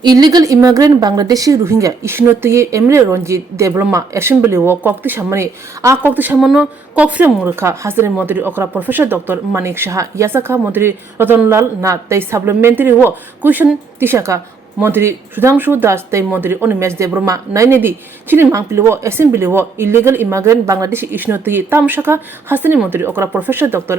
Illegal immigrant Bangladeshi Rohingya ishinotye Emre Ranjit Development Assembly wo kokti samani a kokti samano kokfre murkha Hazare Mantri okra Professor Dr. Manik Shah Yasaka Mantri Ratanlal na tai supplementary wo question tishaka Mantri Sudhanshu Das tai Mantri Onimesh Development nainedi chini mangpili wo assembly wo illegal immigrant Bangladeshi ishinotye tamshaka Hazare Mantri okra Professor Dr.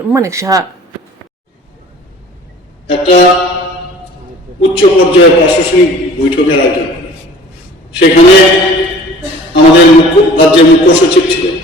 Manik Shah উচ্চ পর্যায়ের প্রশাসনিক বৈঠকের আয়োজন সেখানে আমাদের রাজ্যের মুখ্য সচিব ছিলেন,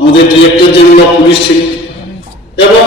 আমাদের ডিরেক্টর জেনারেল অফ পুলিশ ছিলেন এবং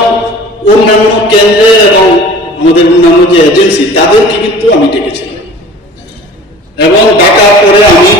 অন্যান্য কেন্দ্রে এবং আমাদের অন্যান্য যে এজেন্সি তাদেরকে কিন্তু আমি ডেকেছিলাম এবং ডাকার পরে আমি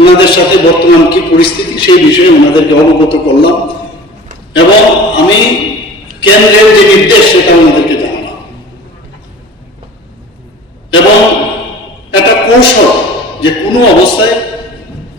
ওনাদের সাথে বর্তমান কি পরিস্থিতি সেই বিষয়ে ওনাদেরকে অবগত করলাম এবং আমি কেন্দ্রের যে নির্দেশ সেটা ওনাদেরকে জানালাম এবং একটা কৌশল যে কোনো অবস্থায়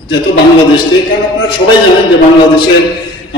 যেহেতু বাংলাদেশ থেকে, কারণ আপনারা সবাই জানেন যে বাংলাদেশের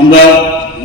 আমরা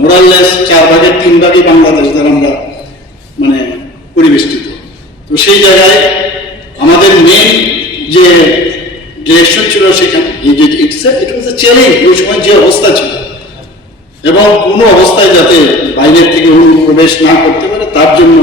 মোরাললেস 4 ভাগের 3 ভাগই বাংলাদেশ দ্বারা আমরা মানে পরিবেষ্টিত, তো সেই জায়গায় আমাদের মেইন যে ডিরেকশন ছিল সেখানে ইট ওয়াজ এ চ্যালেঞ্জ ওই সময় যে অবস্থা ছিল এবং কোনো অবস্থায় যাতে বাইরের থেকে অনুপ্রবেশ না করতে পারে তার জন্য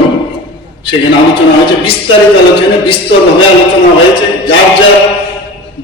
সেখানে আলোচনা হয়েছে, বিস্তারিত আলোচনা বিস্তরভাবে আলোচনা হয়েছে, যার যার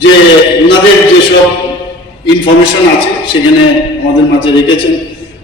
যে ওনাদের যেসব ইনফরমেশন আছে সেখানে আমাদের মাঝে রেখেছেন,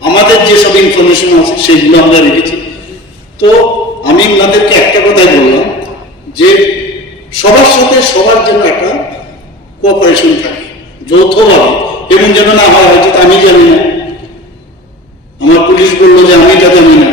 আমাদের যেসব ইনফরমেশন আছে সেগুলো আমরা রেখেছি। তো আমি ওনাদেরকে একটা কথাই বললাম যে সবার সাথে সবার জন্য একটা কোঅপারেশন থাকে যৌথভাবে, এমন যেন না হয় হয়তো আমি জানি না, আমার পুলিশ বললো যে আমি এটা জানি না,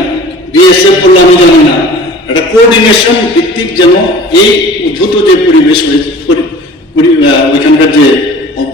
বিএসএফ বললো আমি জানি না, একটা কোঅর্ডিনেশন ভিত্তিক যেন এই উদ্ভূত যে পরিবেশ হয়েছে ওইখানকার যে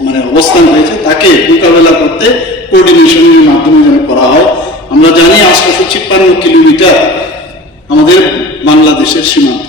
মানে অবস্থান হয়েছে তাকে মোকাবেলা করতে কোঅর্ডিনেশনের মাধ্যমে যেন করা হয়। আমরা জানি 856 কিলোমিটার আমাদের বাংলাদেশের সীমান্ত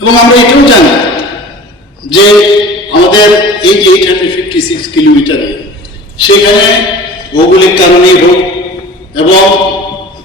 এবং আমরা এটাও জানি যে আমাদের এই 856 কিলোমিটারে সেখানে ভৌগোলিক কারণেই হোক এবং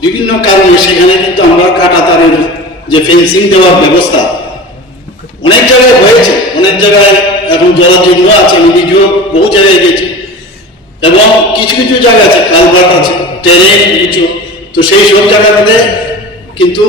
বিভিন্ন কারণে সেখানে কিন্তু আমরা কাঁটা তারের যে ফেন্সিং দেওয়ার ব্যবস্থা অনেক জায়গায় হয়েছে, অনেক জায়গায় এখন জলাজীর্ণ আছে, আমি নিজেও বহু জায়গায় গেছি এবং কিছু কিছু জায়গা আছে কালভার্ট আছে, টেরেন উঁচু, তো সেই সব জায়গাতে কিন্তু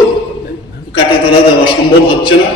কাঁটা তারা দেওয়া সম্ভব হচ্ছে না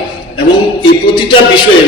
এবং এই প্রতিটা বিষয়ে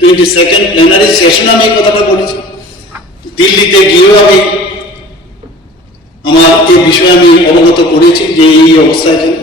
22nd প্ল্যানারি সেশনে আমি এই কথাটা বলেছি, দিল্লিতে গিয়েও আমি আমার এই বিষয়ে আমি অবগত করেছি যে এই অবস্থায় কেন,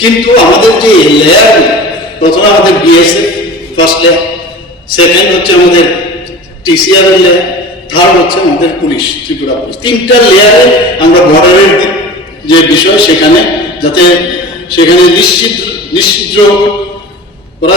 কিন্তু আমাদের যে লেয়ার প্রথমে আমাদের বিএসএফ ফার্স্ট লেয়ার, সেকেন্ড হচ্ছে আমাদের টিসিআর লেয়ার, থার্ড হচ্ছে আমাদের পুলিশ ত্রিপুরা পুলিশ, 3টা লেয়ারে আমরা বর্ডারের যে বিষয় সেখানে যাতে সেখানে নিশ্চিদ্র করা,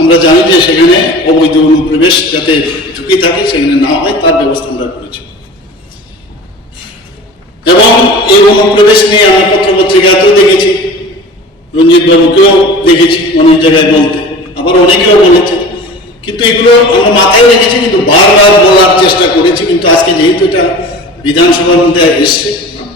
আমরা জানি যে সেখানে অবৈধ অনুপ্রবেশ যাতে ঝুঁকি থাকে সেখানে না হয় তার ব্যবস্থা আমরা করেছি এবং এই অনুপ্রবেশ নিয়ে আমি পত্রপত্রিকাতেও দেখেছি, রঞ্জিত বাবুকেও দেখেছি অনেক জায়গায় বলতে, আবার অনেকেও বলেছে, কিন্তু এগুলো আমরা মাথায় রেখেছি কিন্তু বারবার বলার চেষ্টা করেছি, কিন্তু আজকে যেহেতু এটা বিধানসভার মধ্যে এসছে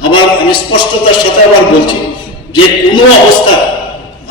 আবার আমি স্পষ্টতার সাথে আবার বলছি যে কোনো অবস্থা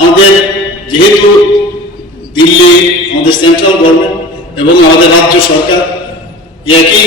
আমাদের যেহেতু দিল্লি আমাদের সেন্ট্রাল গভর্নমেন্ট এবং আমাদের রাজ্য সরকার একই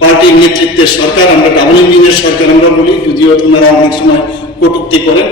পার্টির নেতৃত্বের সরকার, আমরা ডাবল ইঞ্জিনের সরকার আমরা বলি, যদিও তোমরা অনেক সময় কটূক্তি করেন,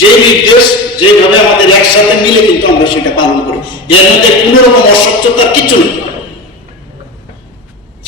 যে নির্দেশ যেভাবে আমাদের একসাথে মিলে কিন্তু আমরা সেটা পালন করি, এর মধ্যে কোন রকম অস্বচ্ছতার কিছু নেই।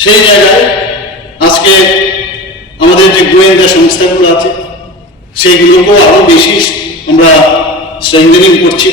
সেই জায়গায় আজকে আমাদের যে গোয়েন্দা সংস্থাগুলো আছে সেইগুলোকেও আরো বেশি আমরা স্ট্রেংথেনিং করছি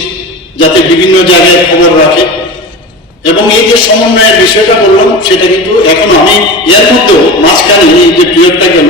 যাতে বিভিন্ন জায়গায় খবর রাখে এবং এই যে সমন্বয়ের বিষয়টা বললাম সেটা কিন্তু এখন আমি এর মধ্যেও মাঝখানে এই যে পিরিয়ডটা গেল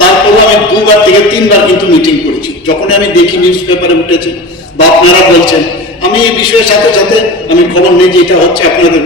তারপরে আমি 2বার থেকে 3বার কিন্তু মিটিং করেছি, যখন আমি দেখি নিউজ পেপারে উঠেছে বা আপনারা বলছেন আমি এই বিষয়ের সাথে সাথে আমি খবর নিই যে এটা হচ্ছে আপনাদের,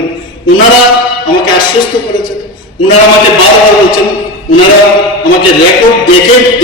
ওনারা আমাকে আশ্বস্ত করেছেন, ওনারা আমাকে বারবার বলছেন, ওনারা আমাকে রেকর্ড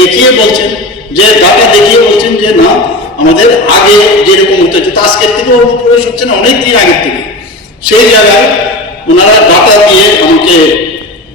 দেখিয়ে বলছেন যে ডাটা দেখিয়ে বলছেন যে না আমাদের আগে যেরকম হতে হচ্ছে আজকের থেকে অনুপ্রবেশ হচ্ছে না, অনেক দিন আগের থেকে, সেই জায়গায় ওনারা ডাটা দিয়ে আমাকে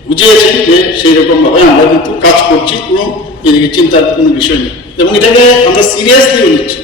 বুঝিয়েছেন যে সেই রকম ভাবে আমরা কিন্তু কাজ করছি, কোনো এদিকে চিন্তার কোনো বিষয় নেই এবং এটাকে আমরা সিরিয়াসলিও নিচ্ছি।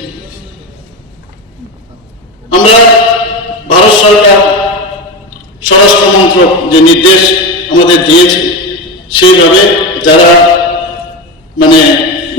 আমরা ভারত সরকার স্বরাষ্ট্র মন্ত্রক যে নির্দেশ আমাদের দিয়েছে সেইভাবে যারা মানে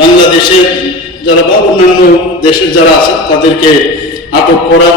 বাংলাদেশের যারা বা অন্যান্য দেশের যারা আছে তাদেরকে আটক করা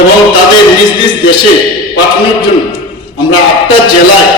এবং তাদের নিজ নিজ দেশে পাঠানোর জন্য আমরা 8টা জেলায়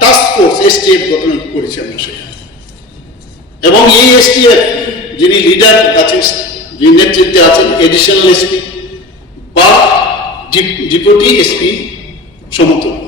টাস্ক ফোর্স এসটিএফ গঠন করেছি আমরা সেখানে। এবং এই এসটিএফ যিনি লিডার আছেন, যিনি নেতৃত্বে আছেন এডিশনাল এসপি বা ডেপুটি এসপি সমতুল্য।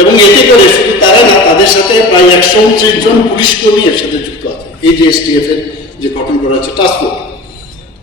এবং এতে করে শুধু তারা না, তাদের সাথে প্রায় 129 জন পুলিশ কর্মী এর সাথে যুক্ত আছে। এই যে এসটিএফ এর যে গঠন করা হচ্ছে টাস্ক ফোর্স,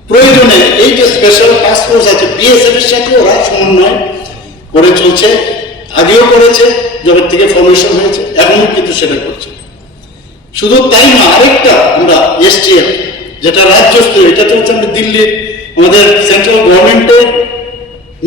প্রয়োজনে এই যে স্পেশাল টাস্ক ফোর্স আছে বিএসএফ এর সাথে ওরা সমন্বয় করে চলছে, আগেও করেছে যবে থেকে ফর্মেশন হয়েছে, এখনো কিন্তু সেটা করছে। শুধু তাই না, আরেকটা আমরা এসটিএফ যেটা রাজ্য স্তরীয়, এটা তো হচ্ছে আমরা দিল্লির আমাদের সেন্ট্রাল গভর্নমেন্টের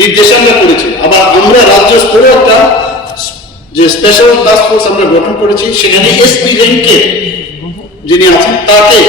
নির্দেশে আমরা করেছি। আবার আমরা রাজ্য স্তরে একটা যে স্পেশাল টাস্ক ফোর্স আমরা গঠন করেছি, সেখানে এসপি র্যাঙ্কের যিনি আছেন তাকে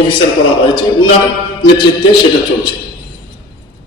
অফিসার করা হয়েছে, উনার নেতৃত্বে সেটা চলছে।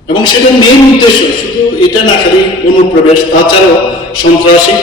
এবং সেটার মেইন উদ্দেশ্য শুধু এটা না, খালি অনুপ্রবেশ, তাছাড়াও সন্ত্রাসী,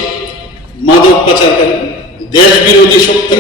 মাদক পাচারকারী, দেশ বিরোধী শক্তি,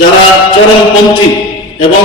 যারা চরমপন্থী এবং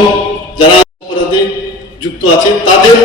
যারা অপরাধে যুক্ত আছে তাদের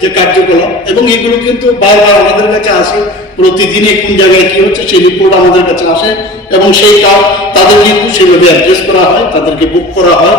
যে কার্যকলাপ, এবং এগুলো কিন্তু বারবার আমাদের কাছে আসে, প্রতিদিনে কোন জায়গায় কি হচ্ছে সেই রিপোর্ট আমাদের কাছে আসে, এবং সেই কাজ তাদের কিন্তু সেভাবে অ্যাড্রেস করা হয়, তাদেরকে বুক করা হয়,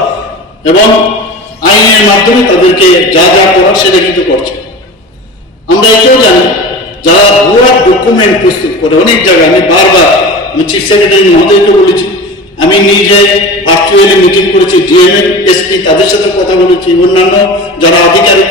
এবং আইনের মাধ্যমে তাদেরকে যা যা করার সেটা কিন্তু করছে। আমরা এটাও জানি যারা ভুয়া ডকুমেন্ট প্রস্তুত করে অনেক জায়গায়, আমি বারবার আমি চিফ সেক্রেটারি মহোদয়কে বলেছি, আমি নিজে ভার্চুয়ালি মিটিং করেছি, ডিএমএন এসপি তাদের সাথে কথা বলেছি, অন্যান্য যারা আধিকারিক,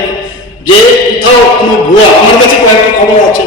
যে কোথাও কোনো ভুয়া, আমার কাছে কয়েকটা খবর আছে,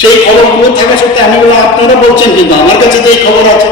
সেই খবরগুলো থাকা সত্ত্বে আমি বললাম আপনারা বলছেন কিন্তু আমার কাছে তো এই খবর আছে,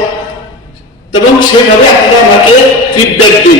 এবং সেভাবে আপনারা আমাকে ফিডব্যাক দিন।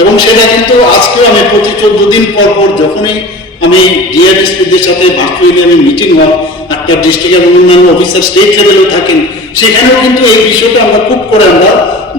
এবং সেটা কিন্তু আজকেও আমি প্রতি 14 দিন পর পর যখনই আমি ডিআরএসপিদের সাথে ভার্চুয়ালি আমি মিটিং হয়, একটা ডিস্ট্রিক্ট এবং অন্যান্য অফিসার স্টেট লেভেলেও থাকেন, সেখানেও কিন্তু এই বিষয়টা আমরা খুব করে আমরা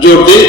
জোর দিই।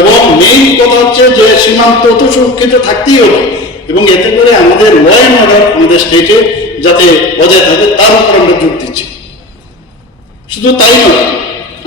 এবং মেইন কথা হচ্ছে যে সীমান্ত তো সুরক্ষিত থাকতেই হবে, এবং এতে করে আমাদের ল অ্যান্ড অর্ডার আমাদের স্টেটে যাতে বজায় থাকে তার উপর আমরা জোর দিচ্ছি। শুধু তাই নয়,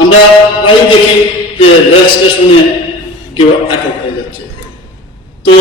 আমরা প্রায় দেখি যে রেল স্টেশনে কেউ আটক হয়ে যাচ্ছে। তো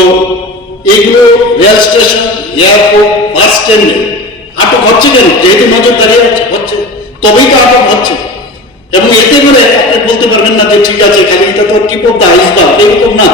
এইগুলো রেল স্টেশন, এয়ারপোর্ট, বাস স্ট্যান্ডে আটক হচ্ছে কেন? যেহেতু নজরদারি হচ্ছে, তবেই তো আটক হচ্ছে। এবং এতে করে আপনি বলতে পারবেন না যে ঠিক আছে খালি এটা তো টিপ অফ দ্য আইসবার্গ, এরকম না।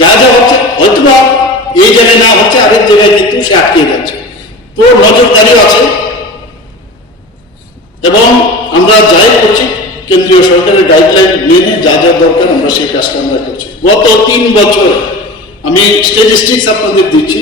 যা যা হচ্ছে হয়তোবা এই জায়গায় না হচ্ছে, আরেক জায়গায় কিন্তু সে আটকে যাচ্ছে। তো নজরদারি আছে, এবং আমরা যাই করছি কেন্দ্রীয় সরকারের গাইডলাইন মেনে যা যা দরকার আমরা সেই কাজটা আমরা করছি। গত 3 বছর আমি স্ট্যাটিস্টিক্স আপনাদের দিচ্ছি।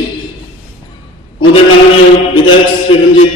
আমাদের মাননীয় বিধায়ক শ্রীরঞ্জিত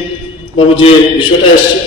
বাবু যে বিষয়টা এসছে,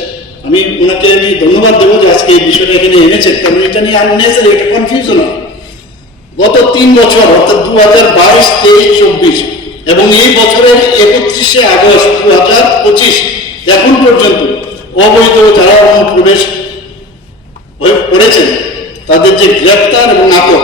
আমি ওনাকে আমি ধন্যবাদ দেবো যে আজকে এই বিষয়টা এখানে এনেছেন, কারণ এটা নিয়ে আননেসারি একটা কনফিউশন হয়। গত 3 বছর অর্থাৎ 2022, 23, 24 এবং এই বছরের 31শে আগস্ট 2025 এখন পর্যন্ত অবৈধ যারা অনুপ্রবেশ করেছেন তাদের যে গ্রেপ্তার এবং আটক,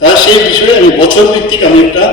তা সেই বিষয়ে আমি বছর ভিত্তিক আমি একটা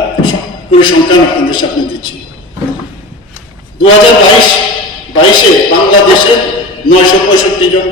পরিসংখ্যান আপনাদের সামনে দিচ্ছি। 2022-22 বাংলাদেশে 965 জন,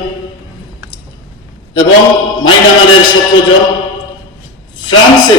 এবং মায়ানমারের 17 জন, ফ্রান্সে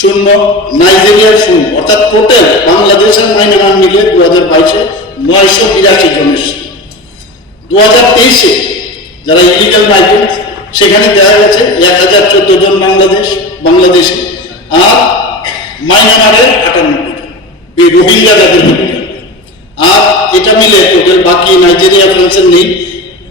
0, নাইজেরিয়ার 0, অর্থাৎ টোটাল বাংলাদেশ আর মায়ানমার মিলে 2022-এ 982 জন এসেছে। 2023-এ যারা ইলিগাল মাইগ্রেন্ট, সেখানে দেখা গেছে 1014 জন বাংলাদেশি, আর মায়ানমারের 58 জন রোহিঙ্গা যাদের, আর এটা মিলে টোটাল বাকি নাইজেরিয়া, ফ্রান্সের নেই,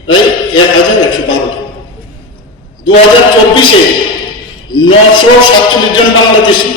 প্রায় 1112 জন। 2024-এ 947 জন বাংলাদেশি,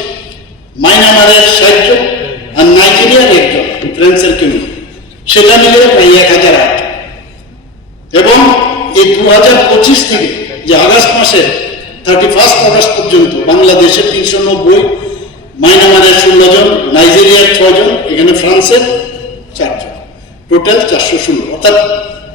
মায়ানমারের 60 জন, আর নাইজেরিয়ার 1 জন, ফ্রান্সের কেউ, সেটা মিলে প্রায় 1008। এবং এই 2025 থেকে যে আগস্ট মাসের 31 আগস্ট পর্যন্ত বাংলাদেশের 390, মায়ানমারের 16 জন, নাইজেরিয়ার 6 জন, এখানে ফ্রান্সের 4 জন, টোটাল 416। অর্থাৎ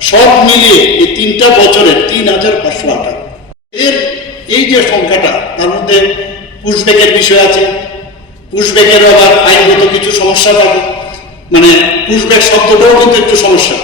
সব মিলিয়ে এই 3টা বছরে 3558। এর এই যে সংখ্যাটা, তার মধ্যে পুশব্যাকের বিষয় আছে, পুশব্যাকের আবার আইনগত কিছু সমস্যা থাকে, মানে পুশব্যাক শব্দটাও কিন্তু একটু সমস্যা।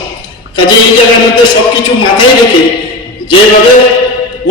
কাজে এই জায়গার মধ্যে সবকিছু মাথায় রেখে যেভাবে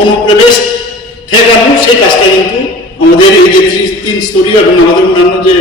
অনুপ্রবেশ ঠেকানো সেই কাজটা কিন্তু আমাদের এই যে তিন স্তরীয় এবং আমাদের অন্যান্য যে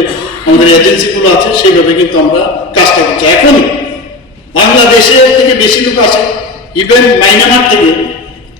আমাদের এজেন্সিগুলো আছে সেইভাবে কিন্তু আমরা কাজটা করছি। এখন বাংলাদেশের থেকে বেশি লোক আছে, ইভেন মায়ানমার থেকে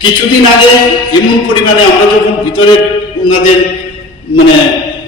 কিছুদিন আগে এমন পরিমাণে আমরা যখন ভিতরে ওনাদের মানে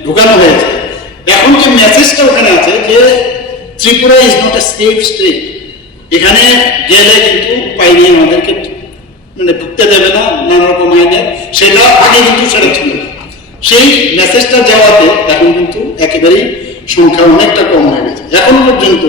ঢুকানো হয়েছে, এখন যে মেসেজটা ওখানে আছে যে Tripura is not a safe state, এখানে গেলে কিন্তু উপায় নিয়ে আমাদেরকে মানে ঢুকতে দেবে না, নানা রকম আইনে, সেটা আগে কিন্তু সেটা ছিল। সেই মেসেজটা যাওয়াতে এখন কিন্তু একেবারেই সংখ্যা অনেকটা কম হয়ে গেছে। এখন পর্যন্ত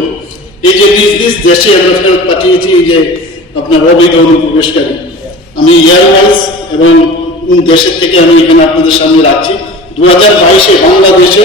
এই যে নিজ নিজ দেশে আমরা ফেরত পাঠিয়েছি, এই যে আপনার অবৈধ অনুপ্রবেশকারী, আমি এয়ারওয়াইজ এবং কোন দেশের থেকে আমি এখানে আপনাদের সামনে রাখছি। 2022-এ বাংলাদেশে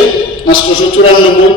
894,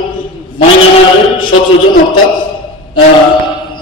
মায়ানমারে 17 জন, অর্থাৎ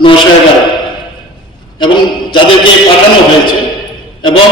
911, এবং যাদেরকে পাঠানো হয়েছে। এবং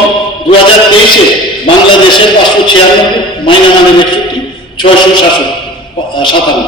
2023-এ বাংলাদেশের 596, মায়ানমারের 61, 657,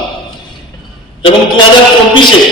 এবং 2024-এ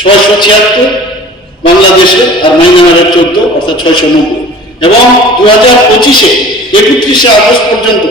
676 বাংলাদেশে আর মায়ানমারের 14, অর্থাৎ 690, এবং 2025-এ 31শে আগস্ট পর্যন্ত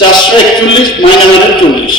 441, মায়ানমারের 40,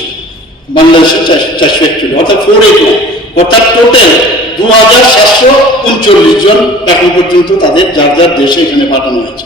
বাংলাদেশের 441, অর্থাৎ 481, অর্থাৎ টোটাল 2739 জন এখন পর্যন্ত তাদের যার যার দেশে এখানে পাঠানো হয়েছে।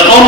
এখন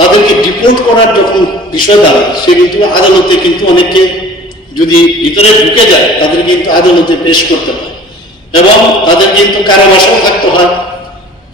তাদেরকে ডিপোর্ট করার যখন বিষয় দাঁড়ায়, সে কিন্তু আদালতে কিন্তু অনেকে যদি ভিতরে ঢুকে যায় তাদের কিন্তু আদালতে পেশ করতে হয়, এবং তাদের কিন্তু কারাবাসেও থাকতে হয়।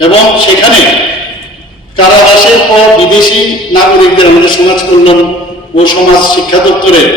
এবং সেখানে কারাবাসের পর বিদেশি নাগরিকদের আমাদের সমাজ কল্যাণ ও সমাজ শিক্ষা দপ্তরের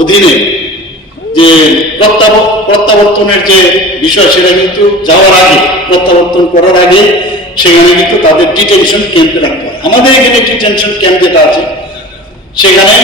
অধীনে যে প্রত্যাবর্তনের যে বিষয়, সেটা কিন্তু যাওয়ার আগে, প্রত্যাবর্তন করার আগে সেখানে কিন্তু তাদের ডিটেনশন ক্যাম্পে রাখতে হয়। আমাদের এখানে ডিটেনশন ক্যাম্প যেটা আছে, সেখানে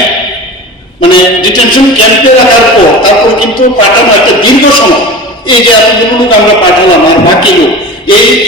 মানে ডিটেনশন ক্যাম্পে রাখার পর তারপর কিন্তু পাঠানো একটা দীর্ঘ সময়, এই যে এতগুলো লোক আমরা পাঠালাম আর বাকি লোক,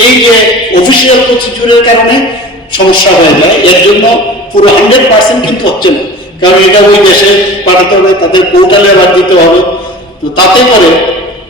এই যে অফিসিয়াল প্রসিডিউরের কারণে সমস্যা হয়ে যায়। এর জন্য পুরো 100% কিন্তু হচ্ছে না, কারণ এটা ওই দেশে পাঠাতে হবে, তাদের পোর্টালে আবার দিতে হবে। তো তাতে করে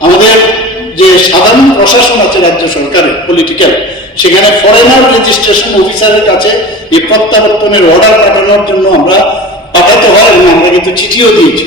আমাদের যে সাধারণ প্রশাসন আছে রাজ্য সরকারের পলিটিক্যাল, সেখানে ফরেনার রেজিস্ট্রেশন অফিসারের কাছে এই প্রত্যাবর্তনের অর্ডার পাঠানোর জন্য আমরা পাঠাতে হয়, এবং আমরা কিন্তু চিঠিও দিয়েছি।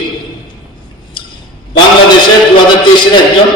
বাংলাদেশের 2023-এর একজন,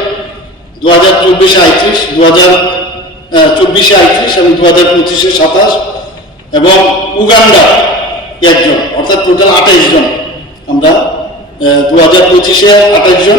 2024-এ 38, 2024-এ 38, এবং 2025-এ 27, এবং উগান্ডা একজন, অর্থাৎ টোটাল 28 জন। আমরা 2025-এ 28 জন,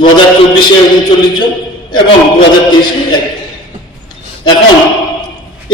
2024-এ 39 জন, এবং 2023-এ 1। এখন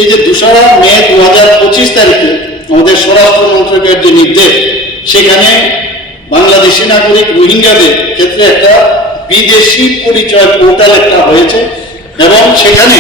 এই যে 2রা মে 2025 তারিখে আমাদের স্বরাষ্ট্র মন্ত্রকের যে নির্দেশ, সেখানে বাংলাদেশি নাগরিক রোহিঙ্গাদের ক্ষেত্রে একটা বিদেশি পরিচয় পোর্টাল একটা হয়েছে, এবং সেখানে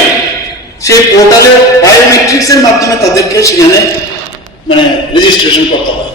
সেই পোর্টালে বায়োমেট্রিক্সের মাধ্যমে তাদেরকে সেখানে মানে রেজিস্ট্রেশন করতে হয়,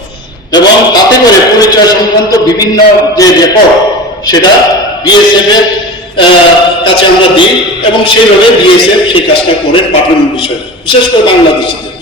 এবং তাতে করে পরিচয় সংক্রান্ত বিভিন্ন যে রেকর্ড, সেটা বিএসএফ এর কাছে আমরা দিই, এবং সেইভাবে বিএসএফ সেই কাজটা করে পাঠানোর বিষয়, বিশেষ করে বাংলাদেশিদের।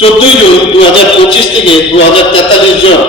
14 জুন 2025 থেকে 2043 জন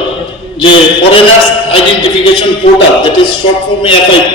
যে foreigners identification portal, that is short ফর্মে FIP,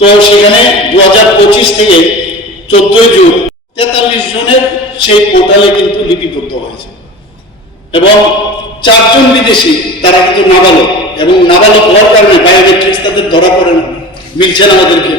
তো সেখানে 2025 থেকে 14 জুন 43 জনের সেই পোর্টালে কিন্তু লিপিবদ্ধ হয়েছে, এবং 4 জন বিদেশি, তারা কিন্তু নাবালক, এবং নাবালক হওয়ার কারণে বায়োমেট্রিক্স তাদের ধরা পড়ে না, মিলছে না আমাদেরকে।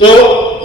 তো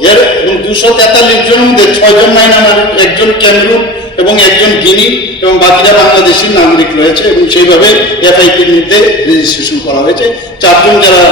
এর এবং 243 জনের মধ্যে 6 জন মায়ানমার, 1 জন ক্যামেরুন, এবং 1 জন গিনি, এবং বাকিরা বাংলাদেশি নাগরিক রয়েছে, এবং সেইভাবে FIP-র মধ্যে রেজিস্ট্রেশন করা হয়েছে। 4 জন যারা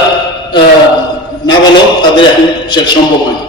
নাবালক, তাদের এখন সেটা সম্ভব হয় না।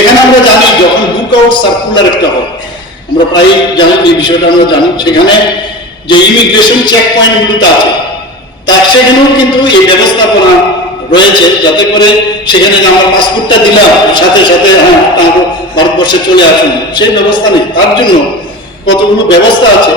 এখানে আমরা জানি যখন বুক আউট সার্কুলার একটা হয়, আমরা প্রায় জানি এই বিষয়টা, আমরা জানি সেখানে যে ইমিগ্রেশন চেক পয়েন্টগুলোতে আছে, তার সেখানেও কিন্তু এই ব্যবস্থাপনা রয়েছে, যাতে করে সেখানে যে আমার পাসপোর্টটা দিলাম সাথে সাথে হ্যাঁ ভারতবর্ষে চলে আসুন, সেই ব্যবস্থা নেই। তার জন্য কতগুলো ব্যবস্থা আছে,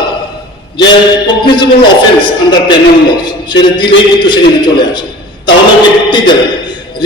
যে কগনিজেবল অফেন্স আন্ডার পেনাল ল, সেটা দিলেই কিন্তু সেখানে চলে আসে, তাহলে ওকে ঢুকতেই দেবে।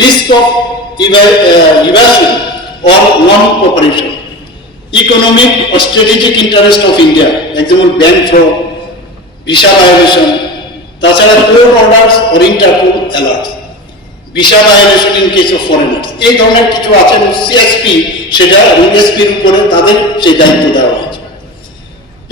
Risk of evasion or non cooperation, economic or strategic interest of India, example bank fraud, visa violation, তাছাড়া court orders for Interpol alert, visa violation in case of foreigners, এই ধরনের কিছু আছে। সিএসপি সেটা এবং এসপির উপরে তাদের সেই দায়িত্ব দেওয়া হয়েছে।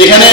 এখানে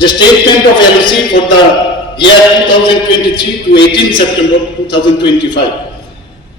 যে statement of LOC for the year 2023 to 18 September 2025,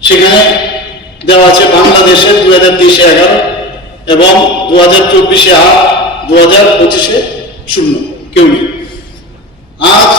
সেখানে দেওয়া আছে বাংলাদেশের 2023-এ 11 এবং 2024-এ 8, 2025-এ 0, কেউ নেই। আজ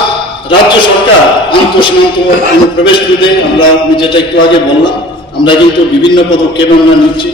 রাজ্য সরকার আন্তঃসীমান্ত অনুপ্রবেশ রোধে আমরা যেটা একটু আগে বললাম, আমরা কিন্তু বিভিন্ন পদক্ষেপ আমরা নিচ্ছি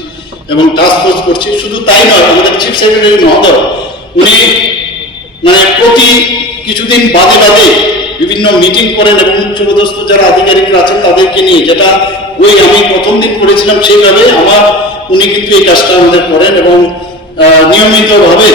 এবং টাস্ক ফোর্স করছি। শুধু তাই নয়, আমাদের চিফ সেক্রেটারি মহোদয় উনি মানে প্রতি কিছুদিন বাদে বাদে বিভিন্ন মিটিং করেন এবং উচ্চপদস্থ যারা আধিকারিকরা আছেন তাদেরকে নিয়ে, যেটা ওই আমি প্রথম দিন করেছিলাম সেইভাবে উনি কিন্তু এই কাজটা আমাদের করেন এবং নিয়মিতভাবে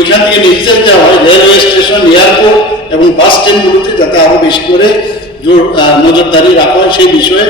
ওইখান থেকে নির্দেশ দেওয়া হয় রেলওয়ে স্টেশন, এয়ারপোর্ট এবং বাস স্ট্যান্ডগুলোতে যাতে আরো বেশি করে নজরদারি রাখা হয়, সেই বিষয়ে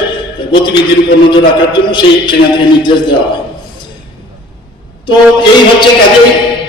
গতিবিধির উপর নজর রাখার জন্য সেখান থেকে নির্দেশ দেওয়া হয়। তো এই হচ্ছে কাজে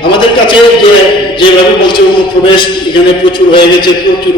আমাদের কাছে যেভাবে বলছে অনুপ্রবেশ এখানে প্রচুর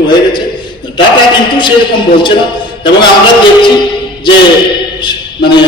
হয়ে গেছে, ডাটা কিন্তু সেরকম বলছে না। এবং আমরা দেখছি যে মানে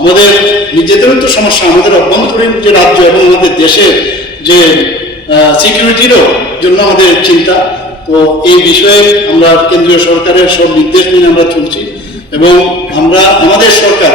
আমাদের নিজেদেরও তো সমস্যা, আমাদের অভ্যন্তরীণ যে রাজ্য এবং আমাদের দেশের যে সিকিউরিটিরও জন্য আমাদের চিন্তা। তো এই বিষয়ে আমরা কেন্দ্রীয় সরকারের সব নির্দেশ নিয়ে আমরা চলছি এবং আমাদের সরকার,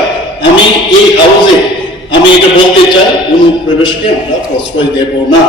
আমি এই হাউসে আমি এটা বলতে চাই, অনুপ্রবেশকে আমরা প্রশ্রয় দেব না,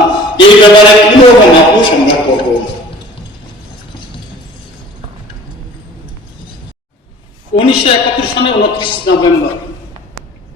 এই ব্যাপারে কোনো রকম আপোষ আমরা করব না। 1971 সালে 29 November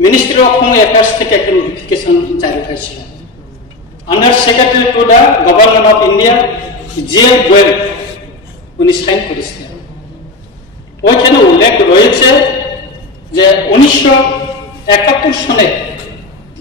ministry of home affairs থেকে একটা নোটিফিকেশন জারি হয়েছিল। Under secretary to the government of India GL Goyal উনি সাইন করেছিলেন। ওইখানে উল্লেখ রয়েছে যে 1971 সনে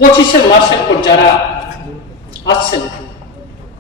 25 মার্চের পর যারা আসছেন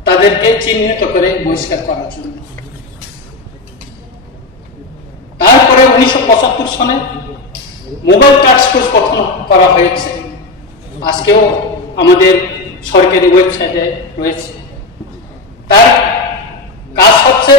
তাদেরকে চিহ্নিত করে বহিষ্কার করার জন্য। তারপরে 1975 সনে মোবাইল টাস্ক ফোর্স গঠন করা হয়েছে, আজকেও আমাদের সরকারি ওয়েবসাইটে রয়েছে। তার কাজ হচ্ছে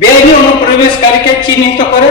বেআইনি অনুপ্রবেশকারীকে চিহ্নিত করে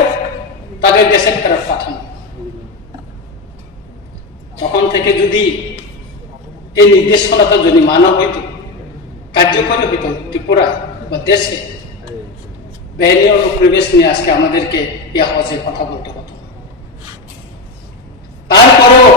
তাদের দেশে ফেরত পাঠানো। তখন থেকে যদি এই নির্দেশনাটা যদি মানা হইত, কার্যকরী হইত ত্রিপুরা বা দেশে, বেআইনি অনুপ্রবেশ নিয়ে আজকে আমাদেরকে ইয়া হজে কথা বলতে হতো। তারপরেও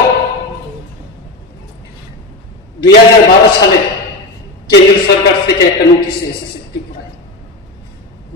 2012 সালে কেন্দ্রীয় সরকার থেকে একটা নোটিশ এসেছে ত্রিপুরায়।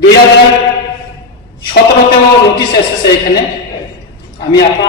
2017-তেও নোটিশ এসেছে এখানে,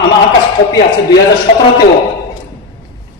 আমার কাছে কপি আছে। 2017-তেও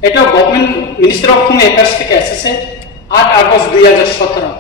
এটা government ministry of home affairs থেকে এসেছে 8 আগস্ট 2017।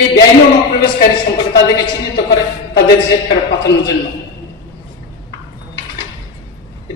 এই বেআইনি অনুপ্রবেশকারী সম্পর্কে তাদেরকে চিহ্নিত করে তাদের দেশে ফেরত পাঠানোর জন্য।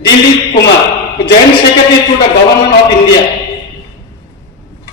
Dilip Kumar, joint secretary to the government of India,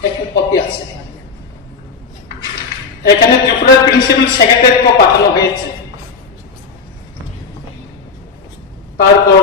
একটা কপি আছে এখানে। ত্রিপুরার প্রিন্সিপাল সেক্রেটারিকেও পাঠানো হয়েছে। তারপর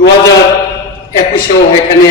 2021-এও এখানে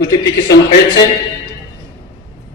নোটিফিকেশন হয়েছে।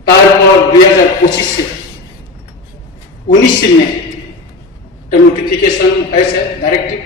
তারপর 2025-এ 19 মে একটা নোটিফিকেশন হয়েছে, ডাইরেক্টিভ।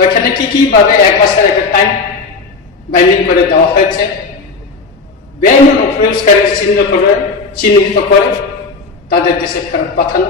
ওইখানে কি ভাবে 1 মাসের একটা টাইম বাইন্ডিং করে দেওয়া হয়েছে, বেআইনি অনুপ্রবেশকারী চিহ্নিত করে তাদের দেশে ফেরত পাঠানো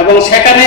এবং সেখানে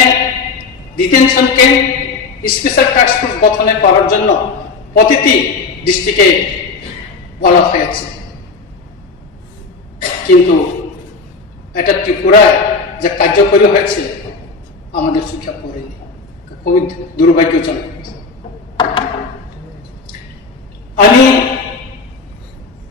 detention camp, special task force গঠন করার জন্য প্রতিটি ডিস্ট্রিক্টে বলা হয়েছে। কিন্তু এটা ত্রিপুরায় যে কার্যকরী হয়েছে আমাদের শিক্ষা পড়েনি, খুবই দুর্ভাগ্যজনক। আমি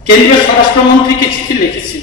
কেন্দ্রীয় স্বরাষ্ট্রমন্ত্রীকে চিঠি লিখেছি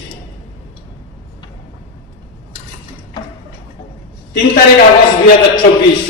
3 তারিখ আগস্ট 2024,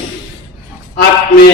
8 মে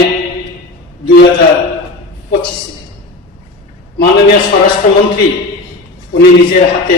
2025। মাননীয় স্বরাষ্ট্রমন্ত্রী উনি নিজের হাতে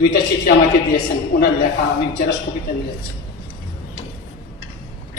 2টা চিঠি আমাকে দিয়েছেন, ওনার লেখা, আমি জেরক্স কপিটা নিয়েছি।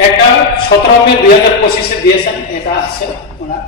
একটা 17 মে 2025-এ দিয়েছেন, এটা আছে ওনার।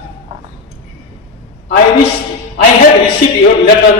I have received your letter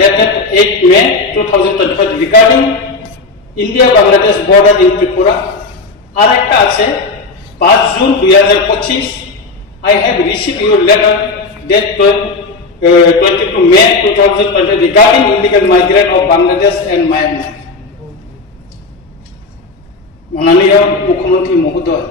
dated 8 May 2025 regarding India Bangladesh border in Tripura. আর একটা আছে 5 June 2025, I have received your letter date 22 May 2020 regarding illegal migrant of Bangladesh and Myanmar. মাননীয় মুখ্যমন্ত্রী মহোদয়,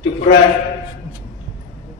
ত্রিপুরার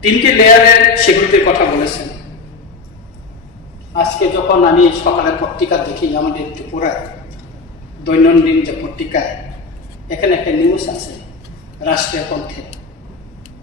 3টি লেয়ারের সিকিউরিটির কথা বলেছেন। আজকে যখন আমি সকালে পত্রিকা দেখি আমাদের ত্রিপুরায় দৈনন্দিন যে পত্রিকায়, এখানে একটা নিউজ আছে রাষ্ট্রীয় কণ্ঠে,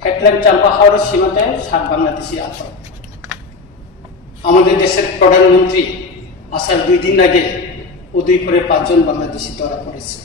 হেডলাইন চাম্পা হাওড়ের সীমাতে 7 বাংলাদেশি আটক। আমাদের দেশের প্রধানমন্ত্রী আসার 2 দিন আগে উদয়পুরে 5 জন বাংলাদেশি ধরা পড়েছে।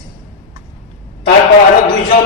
তারপর আরো 2 জন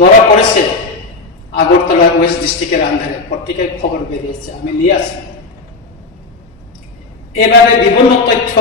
ধরা পড়েছে আগরতলা ওয়েস্ট ডিস্ট্রিক্টের আন্ডারে। পত্রিকায় খবর বেরিয়েছে, আমি নিয়ে আসি। এভাবে বিভিন্ন তথ্য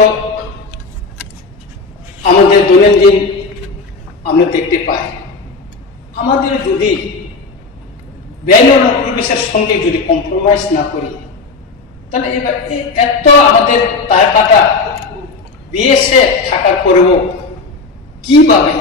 আমাদের দৈনন্দিন আমরা দেখতে পাই। আমাদের যদি বেআইন অনুপ্রবেশের সঙ্গে যদি কম্প্রোমাইজ না করি, তাহলে এবার এত আমাদের তার কাটা বিএসএফ থাকার পরেও কিভাবে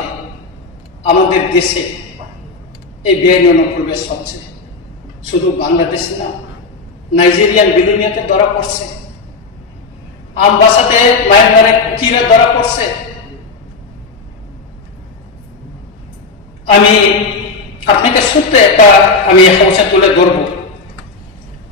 আমাদের দেশে এই বেআইন অনুপ্রবেশ হচ্ছে? শুধু বাংলাদেশে না, নাইজেরিয়ান বিলুনিয়াতে ধরা পড়ছে, আমবাসাতে মায়ানমারে কুকিরা ধরা পড়ছে। আমি আপনাকে সত্য একটা আমি সমস্যা তুলে ধরব।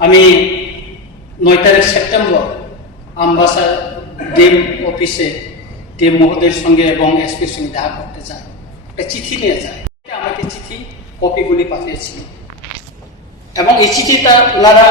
আমি 9 তারিখ সেপ্টেম্বর আমবাসা ডিএম অফিসে ডিএম মহোদয়ের সঙ্গে এবং এসপির সঙ্গে দেখা করতে যাই। একটা চিঠি নিয়ে যায়, আমাকে চিঠি কপিগুলি পাঠিয়েছিলেন এবং এই চিঠিটা ওনারা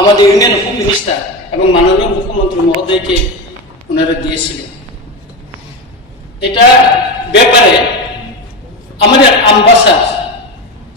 আমাদের ইউনিয়ন হোম মিনিস্টার এবং মাননীয় মুখ্যমন্ত্রী মহোদয়কে ওনারা দিয়েছিলেন। এটা ব্যাপারে আমাদের আমবাসা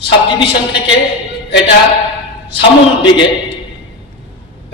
সাব ডিভিশন থেকে এটা সামনের দিকে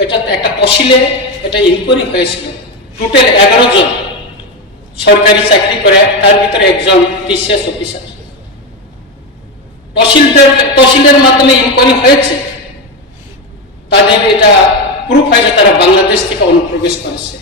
এটা একটা তহসিলে এটা ইনকোয়ারি হয়েছিল। টোটাল 11 জন সরকারি চাকরি করে, তার ভিতরে একজন টিসিএস অফিসার। তহসিলের মাধ্যমে ইনকোয়ারি হয়েছে, তাদের এটা প্রুফ হয়েছে তারা বাংলাদেশ থেকে অনুপ্রবেশ করেছে।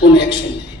কোন অ্যাকশন নেই,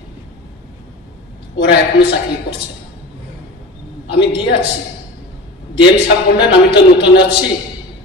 ওরা এখনো চাকরি করছে। আমি দিয়ে আছি, ডিএম সাহেব বললেন আমি তো নতুন আছি,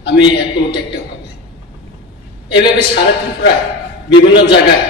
আমি একটু দেখতে হবে। এভাবে সারা ত্রিপুরায় বিভিন্ন জায়গায়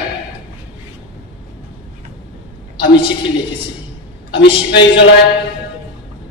আমি চিঠি লিখেছি। আমি সিপাহীজলায়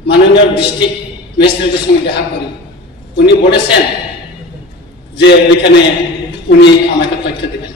মাননীয় ডিস্ট্রিক্ট ম্যাজিস্ট্রেটের সঙ্গে দেখা করি, উনি বলেছেন যে এখানে উনি আমাকে তথ্য দেবেন।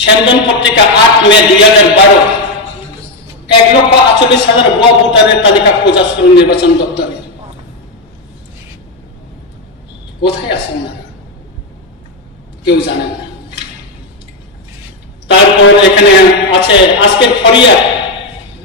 সেনজন পত্রিকা 8 মে 2012, 1,48,000 ভুয়া ভোটারের তালিকা খোঁজা শুরু নির্বাচন দপ্তরের। কোথায় আছে ওনারা? কেউ জানেন না। তারপর এখানে আছে আজকের ফরিয়াদ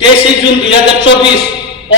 23 জুন 2024,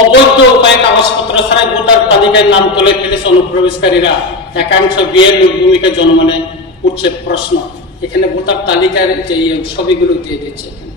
অবৈধ উপায়ে কাগজপত্র ছাড়াই ভোটার তালিকায় নাম তুলে ফেলেছে অনুপ্রবেশকারীরা। একাংশ বিয়ের ভূমিকা জনমনে উঠছে প্রশ্ন। এখানে ভোটার তালিকার যে ছবিগুলো দিয়ে দিচ্ছে এখানে।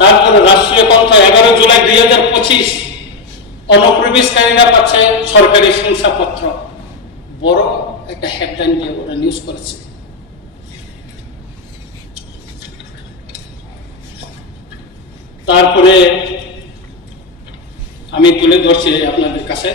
তারপর রাষ্ট্রীয় কণ্ঠ 11 জুলাই 2025, অনুপ্রবেশকারীরা পাচ্ছে সরকারি শংসাপত্র। বড় একটা হেডলাইন দিয়ে ওরা নিউজ করেছে। তারপরে আমি তুলে ধরছি আপনাদের কাছে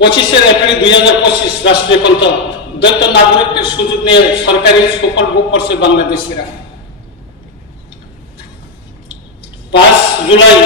25 এপ্রিল 2025, রাষ্ট্রীয় কণ্ঠ, দ্বৈত নাগরিকদের সুযোগ নিয়ে সরকারি সুফল ভোগ করছে বাংলাদেশিরা। 5 জুলাই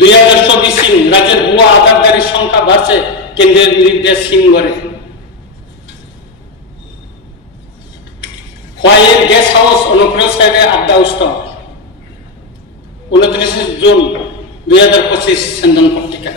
2024, রাজ্যের ভুয়া আধারকারীর সংখ্যা বাড়ছে কেন্দ্রের নির্দেশ সিঙ্গরে। খোয়াইয়ের গেস্ট হাউস অনুপ্রবেশকারী আড্ডা উৎসব। 29 জুন 2025, সেনজন পত্রিকা।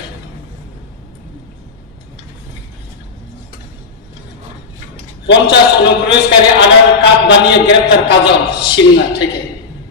পঞ্চাশ অনুপ্রবেশকারী আধার কার্ড বানিয়ে গ্রেপ্তার কাজল সিমনা থেকে।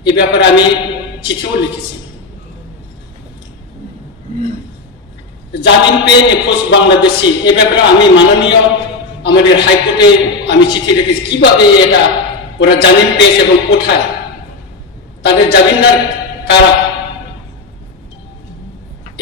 এই ব্যাপারে আমি চিঠিও লিখেছি। জামিন পেয়ে নিখোঁজ বাংলাদেশি, এ ব্যাপারে আমি মাননীয় আমাদের হাইকোর্টে আমি চিঠি রেখেছি। কিভাবে এটা ওরা জামিন পেয়েছে এবং কোথায়, তাদের জামিনদার কারা,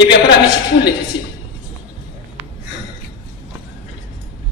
এই ব্যাপারে আমি চিঠিও লিখেছি।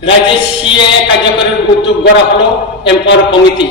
রাজ্যে সিএ কার্যকরের উদ্যোগ করা হলো এম্পাওয়ার কমিটি।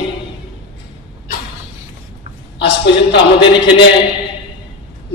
আজ পর্যন্ত আমাদের এখানে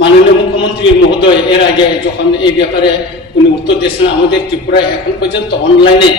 মাননীয় মুখ্যমন্ত্রী মহোদয় এর আগে যখন এই ব্যাপারে উনি উত্তর দিয়েছেন, আমাদের ত্রিপুরায় এখন পর্যন্ত অনলাইনে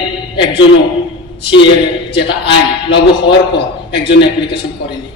একজনও সিএ যেটা আইন লাগু হওয়ার পর একজন অ্যাপ্লিকেশন করেনি।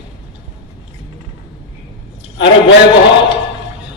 আরো ভয়াবহ,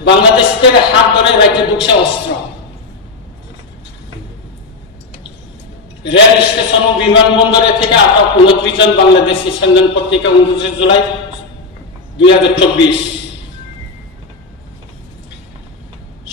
বাংলাদেশিদের হাত ধরে রাজ্যে ঢুকছে অস্ত্র। রেল স্টেশন ও বিমানবন্দরে থেকে আটক 29 জন বাংলাদেশি। সন্ধান পত্রিকা 29 জুলাই 2024।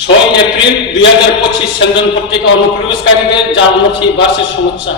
6 এপ্রিল 2025 সন্ধান পত্রিকা অনুপ্রবেশকারীদের জালমুখী বাসের সমস্যা।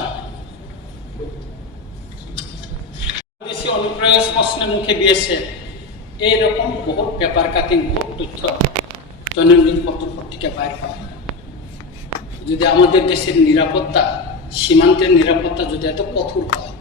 বাংলাদেশি অনুপ্রবেশ প্রশ্নের মুখে দিয়েছে। এইরকম বহু পেপার কাটিং, বহু তথ্য দৈনন্দিন পত্রিকা বাইর হয়। যদি আমাদের দেশের নিরাপত্তা, সীমান্তের নিরাপত্তা যদি এত কঠোর হয়,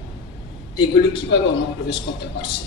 এগুলি কিভাবে অনুপ্রবেশ করতে পারছে?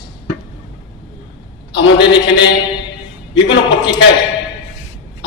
আমাদের এখানে বিভিন্ন পত্রিকায়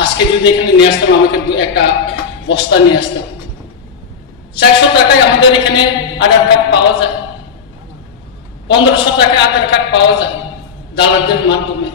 আজকে যদি এখানে নিয়ে আসতাম, আমাকে একটা বস্তা নিয়ে আসতাম। 400 টাকায় আমাদের এখানে আধার কার্ড পাওয়া যায়, 1500 টাকায় আধার কার্ড পাওয়া যায় দালালদের মাধ্যমে।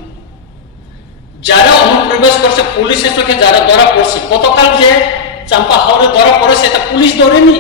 যারা অনুপ্রবেশ করছে পুলিশের চোখে যারা ধরা পড়ছে, গতকাল যে চাম্পা হাওড়ে ধরা পড়েছে, এটা পুলিশ ধরেনি,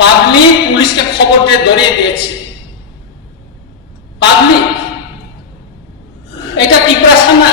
পাবলিক পুলিশকে খবর দিয়ে ধরিয়ে দিয়েছে। পাবলিক, এটা টিপ্রাসা না,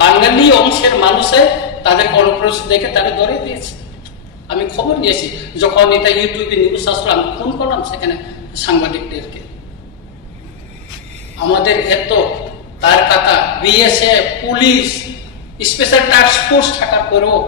বাঙালি অংশের মানুষে তাদের অনুপ্রবেশ দেখে তাদের ধরিয়ে দিয়েছে। আমি খবর নিয়েছি, যখন এটা ইউটিউবে নিউজ আসলো আমি ফোন করলাম সেখানে সাংবাদিকদেরকে। আমাদের এত তার কথা BSF, police, special task force থাকার পরেও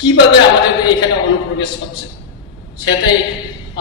কিভাবে আমাদের এখানে অনুপ্রবেশ হচ্ছে, সেটাই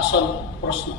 আসল প্রশ্ন।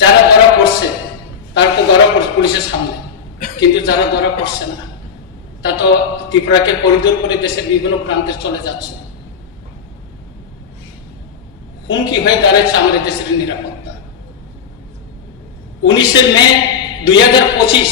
যারা ধরা পড়ছে তারা তো ধরা পড়ছে পুলিশের সামনে, কিন্তু যারা ধরা পড়ছে না তা তো ত্রিপুরাকে করিডোর করে দেশের বিভিন্ন প্রান্তে চলে যাচ্ছে। হুমকি হয়ে দাঁড়াচ্ছে আমাদের দেশের নিরাপত্তা। 19 মে 2025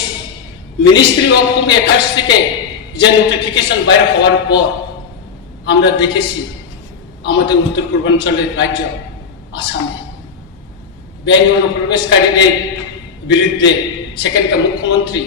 মিনিস্ট্রি অফ হোম অ্যাফেয়ার্স থেকে যে নোটিফিকেশন বাইর হওয়ার পর আমরা দেখেছি আমাদের উত্তর পূর্বাঞ্চলের রাজ্য আসামে বেআইনি অনুপ্রবেশকারীদের বিরুদ্ধে সেখানকার মুখ্যমন্ত্রী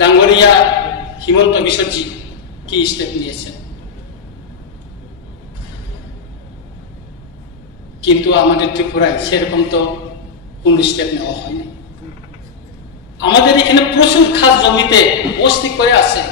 ডাঙ্গরিয়া হিমন্ত বিশ্বজি কি স্টেপ নিয়েছেন। কিন্তু আমাদের ত্রিপুরায় সেরকম তো কোন স্টেপ নেওয়া হয়নি। আমাদের এখানে প্রচুর খাস জমিতে বস্তি করে আছে।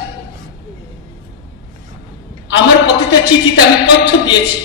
আমার প্রতিটা চিঠিতে আমি তথ্য দিয়েছি,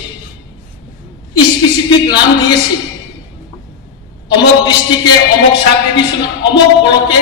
স্পেসিফিক নাম দিয়েছি, অমুক ডিস্ট্রিক্টে, অমুক সাব ডিভিশন, অমুক ব্লকে,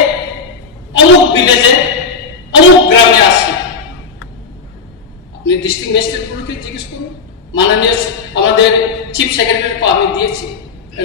অমুক ভিলেজে, অমুক গ্রামে আছে। আপনি ডিস্ট্রিক্ট ম্যাজিস্ট্রেটগুলোকে জিজ্ঞেস করুন। মাননীয় আমাদের চিফ সেক্রেটারিকে আমি দিয়েছি,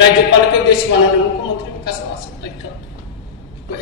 রাজ্যপালকেও দিয়েছি, মাননীয় মুখ্যমন্ত্রীর কাছে আছে তথ্য।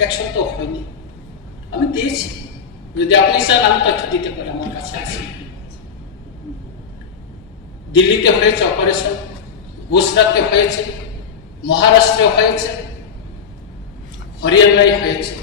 1 সপ্তাহ হয়নি, আমি দিয়েছি। যদি আপনি চান আমি তথ্য দিতে পারি, আমার কাছে আছে। দিল্লিতে হয়েছে অপারেশন, গুজরাটে হয়েছে, মহারাষ্ট্রে হয়েছে, হরিয়ানায় হয়েছে।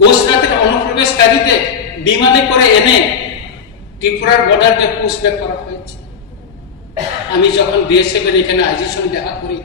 গুজরাটের অনুপ্রবেশকারীদের বিমানে করে এনে ত্রিপুরার বর্ডারে পুশব্যাক করা হয়েছে। আমি যখন বিএসএফ এর এখানে আইজির সঙ্গে দেখা করি,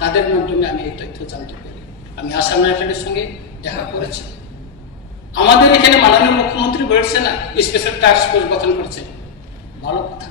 তাদের মাধ্যমে আমি এই তথ্য জানতে পারি। আমি আসাম রাইফেলের সঙ্গে দেখা করেছি। আমাদের এখানে মাননীয় মুখ্যমন্ত্রী বলেছে না স্পেশাল টাস্ক ফোর্স গঠন করছে, ভালো কথা,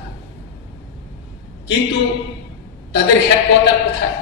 কিন্তু তাদের হেডকোয়ার্টার কোথায়,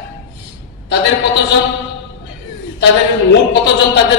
তাদের কতজন, তাদের মোট কতজন, তাদের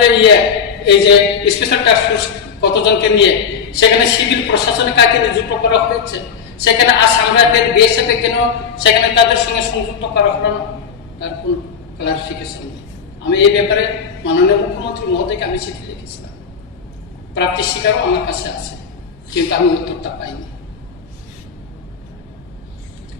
এই যে স্পেশাল টাস্ক ফোর্স কতজনকে নিয়ে সেখানে সিভিল প্রশাসনে কাকে নিযুক্ত করা হয়েছে, সেখানে আসাম রাইফেল বিএসএফ কেন সেখানে তাদের সঙ্গে সংযুক্ত করা হলো না, তার কোন ক্লারিফিকেশন নেই। আমি এই ব্যাপারে মাননীয় মুখ্যমন্ত্রী মহোদয়কে আমি চিঠি লিখেছিলাম, প্রাপ্তি স্বীকারও আমার কাছে আছে, কিন্তু আমি উত্তরটা পাইনি।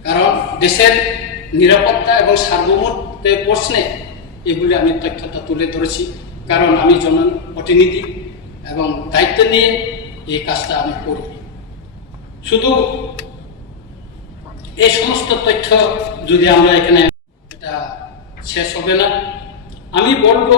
কারণ দেশের নিরাপত্তা এবং সার্বভৌমত্বের প্রশ্নে এগুলি আমি তথ্যটা তুলে ধরেছি, কারণ আমি জনপ্রতিনিধি এবং দায়িত্ব নিয়ে এই কাজটা আমি করি। শুধু এই সমস্ত তথ্য যদি আমরা এখানে, এটা শেষ হবে না। আমি বলবো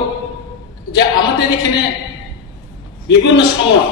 যে আমাদের এখানে বিভিন্ন সময়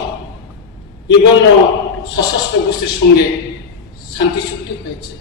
বিভিন্ন সশস্ত্র গোষ্ঠীর সঙ্গে শান্তি চুক্তি হয়েছে,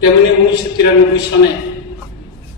তেমনি 1993 সনে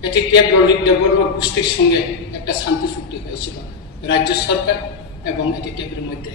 এটি টেপ রোলিং ডেভেলপমেন্ট গোষ্ঠীর সঙ্গে একটা শান্তি চুক্তি হয়েছিল রাজ্য সরকার এবং এটি টেপের মধ্যে।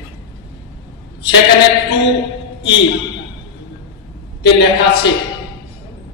সেখানে 2E তে লেখা আছে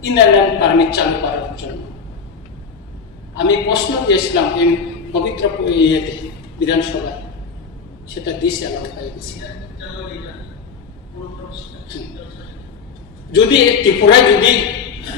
ইনারল্যান্ড পারমিট চালু করার জন্য। আমি প্রশ্ন দিয়েছিলাম এই পবিত্র ইয়েতে বিধানসভায়, সেটা ডিসঅ্যালাউ হয়ে গেছে। যদি ত্রিপুরায় যদি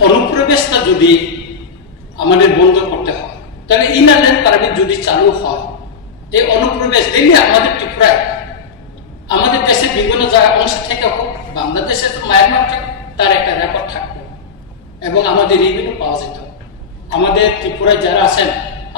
অনুপ্রবেশটা যদি আমাদের বন্ধ করতে হয়, তাহলে ইনারল্যান্ড পারমিট যদি চালু হয়, এই অনুপ্রবেশ দিলে আমাদের ত্রিপুরায় আমাদের দেশের বিভিন্ন অংশ থেকে হোক, বাংলাদেশে তো মায়ানমার থেকে তার একটা রেকর্ড থাকবে এবং আমাদের রিভিনিউ পাওয়া যেত। আমাদের ত্রিপুরায় যারা আছেন,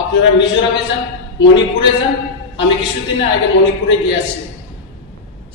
আপনারা মিজোরামে যান, মণিপুরে যান। আমি কিছুদিন আগে মণিপুরে গিয়েছি,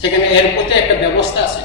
সেখানে এয়ারপোর্টে একটা ব্যবস্থা আছে,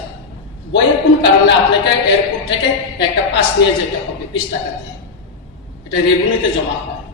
বইয়ের কোন কারণে আপনাকে এয়ারপোর্ট থেকে একটা পাস নিয়ে যেতে হবে 20 টাকা দিয়ে, এটা রেভিনিউতে জমা হয়।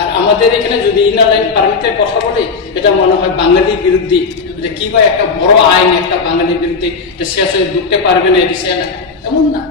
আর আমাদের এখানে যদি ইনারল্যান্ড পারমিটের কথা বলি, এটা মনে হয় বাঙালি বিরোধী, এটা কি বা একটা বড় আইন, একটা বাঙালি বিরোধী, এটা শেষ হয়ে ঢুকতে পারবে না, এটি সে না, এমন না।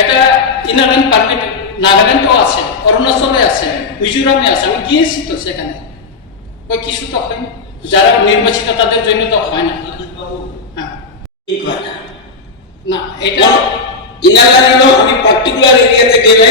এটা ইনারল্যান্ড পারমিট নাগাল্যান্ডও আছে, অরুণাচলে আছে, মিজোরামে আছে। আমি গিয়েছি তো সেখানে, ওই কিছু তো হয়নি, যারা নির্বাচিত তাদের জন্য তো হয় না। হ্যাঁ, না, এটা ইনারল্যান্ড হলো আমি পার্টিকুলার এরিয়াতে গেলে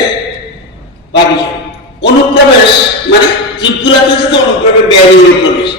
পাবি অনুপ্রবেশ, মানে ত্রিপুরাতে যেতে অনুপ্রবেশ বেআইনি অনুপ্রবেশ,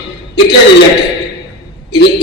এটা রিলেটেড।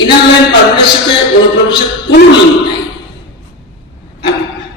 ইনারল্যান্ড পারমিটের সাথে অনুপ্রবেশের কোনো লিঙ্ক নাই।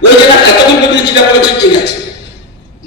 ওই জায়গা এতক্ষণ পর্যন্ত যেটা বলেছেন ঠিক আছে,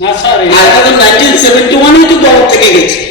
না স্যার, আর এখন 1971 তো বড় থেকে গেছে।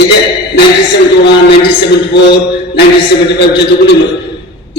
এই যে 1971, 1974, 1975 যতগুলি বলে,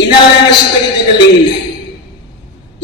ইনারল্যান্ডের সাথে কিন্তু এটা লিঙ্ক নাই।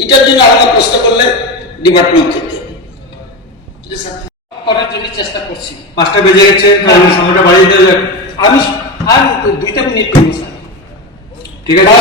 এটার জন্য আলাদা প্রশ্ন করলে ডিপার্টমেন্ট থেকে করার জন্য চেষ্টা করছি। 5টা বেজে গেছে, সময়টা বাড়িয়ে দেওয়া যাক। আমি আর 2 মিনিট দেবো স্যার। ঠিক আছে,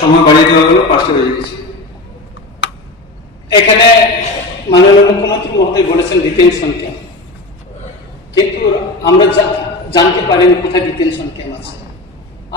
সময় বাড়িয়ে দেওয়া হলো, 5টা বেজে গেছে। এখানে মাননীয় মুখ্যমন্ত্রী মহোদয় বলেছেন ডিটেনশন ক্যাম্প, কিন্তু আমরা জানতে পারিনি কোথায় ডিটেনশন ক্যাম্প আছে।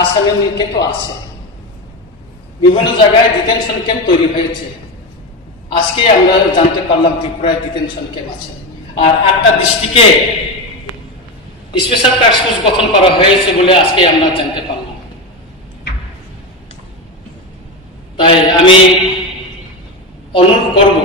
আসামের নিকে তো আছে, বিভিন্ন জায়গায় ডিটেনশন ক্যাম্প তৈরি হয়েছে। আজকে আমরা জানতে পারলাম ত্রিপুরায় ডিটেনশন ক্যাম্প আছে। আর 8টা ডিস্ট্রিক্টে স্পেশাল টাস্ক ফোর্স গঠন করা হয়েছে বলে আজকে আমরা জানতে পারলাম। তাই আমি অনুরোধ করব,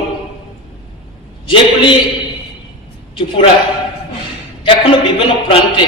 যেগুলি ত্রিপুরায় এখনো বিভিন্ন প্রান্তে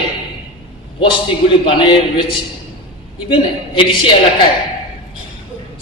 বস্তিগুলি বানিয়ে রয়েছে, ইভেন এডিসি এলাকায়,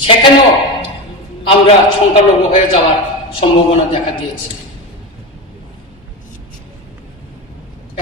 সেখানেও আমরা সংখ্যালঘু হয়ে যাওয়ার সম্ভাবনা দেখা দিয়েছে।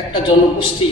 একটা জনগোষ্ঠী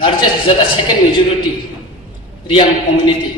লার্জেস্ট, যেটা সেকেন্ড মেজরিটি রিয়াং কমিউনিটি,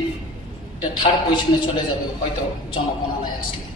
এটা 3rd পজিশনে চলে যাবে হয়তো জনগণনায় আসলে।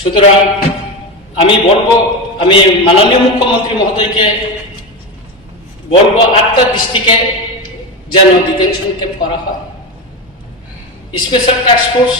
সুতরাং আমি বলবো, আমি মাননীয় মুখ্যমন্ত্রী মহোদয়কে বলবো 8টা ডিস্ট্রিক্টে যেন ডিটেনশন ক্যাম্প করা হয়। Special task force,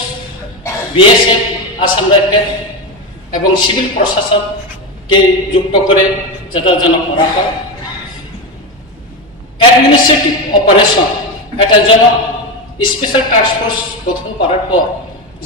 BSF, Assam rifle এবং সিভিল প্রশাসনকে যুক্ত করে যেটা যেন করা হয়। অ্যাডমিনিস্ট্রেটিভ অপারেশন, এটা যেন স্পেশাল টাস্ক ফোর্স গঠন করার পর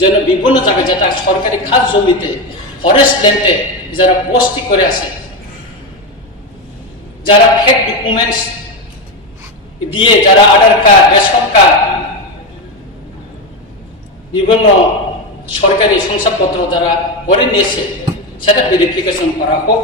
যেন বিভিন্ন জায়গায়, যেটা সরকারি খাস জমিতে, ফরেস্ট ল্যান্ডে যারা বস্তি করে আছে, যারা ফেক ডকুমেন্টস দিয়ে, যারা আধার কার্ড, রেশন কার্ড, বিভিন্ন সরকারি শংসাপত্র যারা করে নিয়েছে, সেটা ভেরিফিকেশন করা হোক।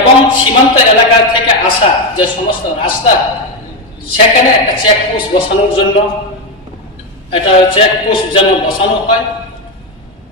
এবং সীমান্ত এলাকা থেকে আসা যে সমস্ত রাস্তা, সেখানে একটা চেকপোস্ট বসানোর জন্য একটা চেকপোস্ট যেন বসানো হয়।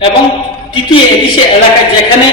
এবং তৃতীয় এডিসি এলাকায় যেখানে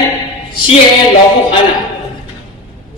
সিএএ লাগু হয় না,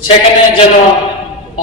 সেখানে যেন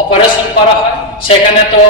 অপারেশন করা হয়। সেখানে তো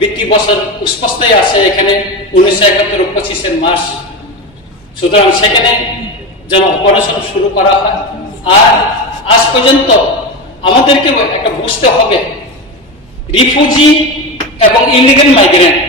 বিত্তীয় বছর স্পষ্টই আছে, এখানে 1971 25 মার্চ। সুতরাং সেখানে যেন অপারেশন শুরু করা হয়। আর আজ পর্যন্ত আমাদেরকে একটা বুঝতে হবে, রিফিউজি এবং ইলিগাল মাইগ্রেন্ট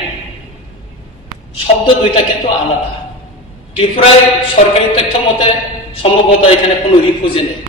শব্দ দুইটা কিন্তু আলাদা। ত্রিপুরায় সরকারি তথ্য মতে সম্ভবত এখানে কোনো রিফিউজি নেই,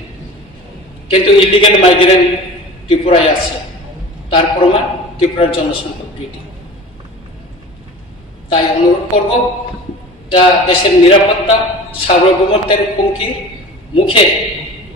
কিন্তু ইলিগাল মাইগ্রেন্ট ত্রিপুরায় আছে। তার প্রমাণ ত্রিপুরার জনসংখ্যা বৃদ্ধি। তাই অনুরোধ করব, যা দেশের নিরাপত্তা সার্বভৌমত্বের হুমকির মুখে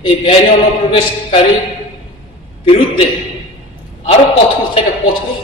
এই বেআইনি অনুপ্রবেশকারী বিরুদ্ধে আরো কঠোর থেকে কঠোর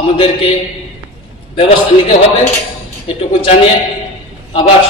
আমাদেরকে ব্যবস্থা নিতে হবে, এটুকু জানিয়ে আবার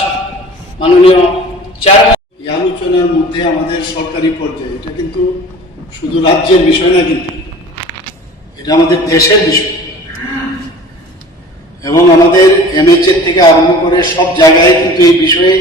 মাননীয় চেয়ারম্যান। এই আলোচনার মধ্যে আমাদের সরকারি পর্যায়ে, এটা কিন্তু শুধু রাজ্যের বিষয় না, কিন্তু এটা আমাদের দেশের বিষয়, এবং আমাদের এমএচএর থেকে আরম্ভ করে সব জায়গায় কিন্তু এই বিষয়ে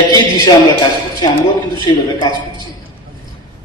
একই দিশে আমরা কাজ করছি, আমরাও কিন্তু সেইভাবে কাজ করছি।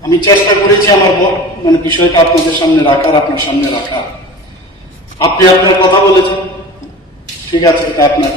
আমি চেষ্টা করেছি আমার মানে বিষয়টা আপনাদের সামনে রাখার, আপনার সামনে রাখার। আপনি আপনার কথা বলেছেন, ঠিক আছে, এটা আপনার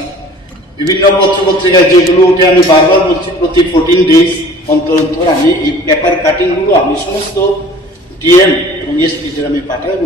বিভিন্ন পত্রপত্রিকায় যেগুলো উঠে, আমি বারবার বলছি প্রতি 14 ডেজ অন্তর অন্তর আমি এই পেপার কাটিং গুলো আমি সমস্ত ডিএম এবং এসপিদের আমি পাঠাই,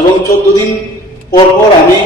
এবং 14 দিন পর পর আমি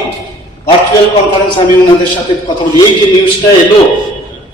ভার্চুয়াল কনফারেন্স আমি ওনাদের সাথে কথা বলি। এই যে নিউজটা এলো,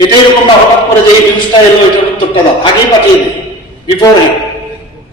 এটা এরকম না হঠাৎ করে যে এই নিউজটা এলো এটার উত্তরটা দাও, আগেই পাঠিয়ে দিই বিফোর হ্যান্ড।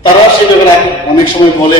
তারা সে ব্যাপারে অনেক সময় বলে,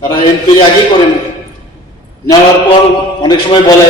তারা এনকোয়ারি আগেই করে নেওয়ার পর অনেক সময় বলে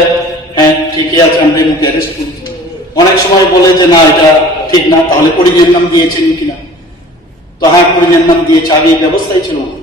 হ্যাঁ ঠিকই আছে, আমরা এই মুখে অ্যারেস্ট করি। অনেক সময় বলে যে না এটা ঠিক না, তাহলে করিমের নাম দিয়েছেন কিনা। তো হ্যাঁ, করিমের নাম দিয়েছে, আগে এই ব্যবস্থাই ছিল না।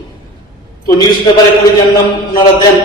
তো নিউজ পেপারে করিমের নাম ওনারা দেন,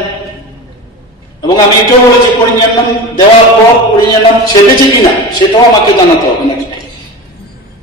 এবং আমি এটাও বলেছি করিমের নাম দেওয়ার পর করিমের নাম ছেপেছে কিনা সেটাও আমাকে জানাতে হবে নাকি।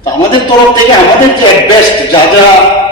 তো আমাদের তরফ থেকে আমাদের যে বেস্ট যা যা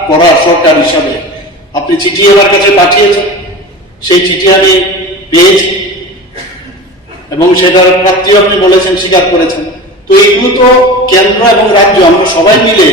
করার সরকার হিসাবে, আপনি চিঠি আমার কাছে পাঠিয়েছেন, সেই চিঠি আমি পেয়েছি, এবং সেটার প্রাপ্তিও আপনি বলেছেন, স্বীকার করেছেন। তো এইগুলো তো কেন্দ্র এবং রাজ্য আমরা সবাই মিলে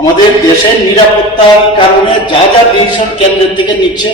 আমাদের দেশের নিরাপত্তার কারণে যা যা ডিসিশন কেন্দ্রের থেকে নিচ্ছে,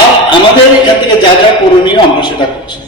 আর আমাদের এখান থেকে যা যা করণীয় আমরা সেটা করছি।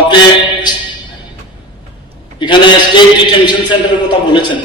আপনি এখানে স্টেট ডিটেনশন সেন্টারের কথা বলেছেন।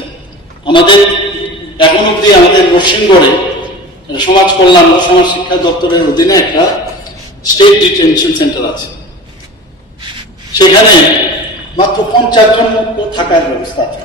আমাদের এখন অব্দি আমাদের পশ্চিমগড়ে সমাজ কল্যাণ ও সমাজ শিক্ষা দপ্তরের অধীনে একটা স্টেট ডিটেনশন সেন্টার আছে, সেখানে মাত্র 50 জন থাকার ব্যবস্থা আছে।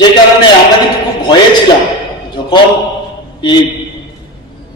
যে কারণে আমরা কিন্তু খুব ভয়ে ছিলাম যখন এই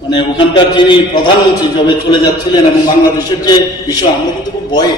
মানে ওখানকার যিনি প্রধানমন্ত্রী যবে চলে যাচ্ছিলেন, এবং বাংলাদেশের যে বিষয়, আমরা কিন্তু খুব ভয়ে,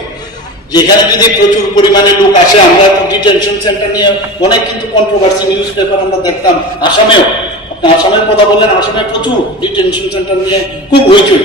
যেখানে যদি প্রচুর পরিমাণে লোক আসে। আমরা ডিটেনশন সেন্টার নিয়ে অনেক কিন্তু কন্ট্রোভার্সি নিউজ পেপার আমরা দেখতাম, আসামেও, আপনি আসামের কথা বললেন, আসামে প্রচুর ডিটেনশন সেন্টার নিয়ে খুব হয়েছিল,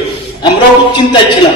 আমরাও খুব চিন্তায় ছিলাম।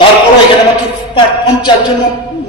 তারপরে এখানে মাত্র 50 জন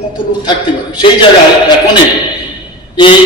মতো লোক থাকতে পারে। সেই জায়গায় এখন এই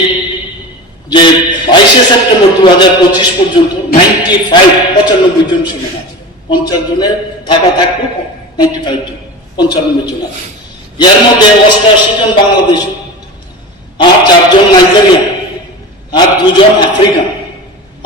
যে 22শে সেপ্টেম্বর 2025 পর্যন্ত 95 জন সেখানে আছে। 50 জনের থাকা থাকবে 95 জন, 95 জন আছে। এর মধ্যে 88 জন বাংলাদেশি, আর 4 জন নাইজেরিয়ান, আর 2 জন আফ্রিকান,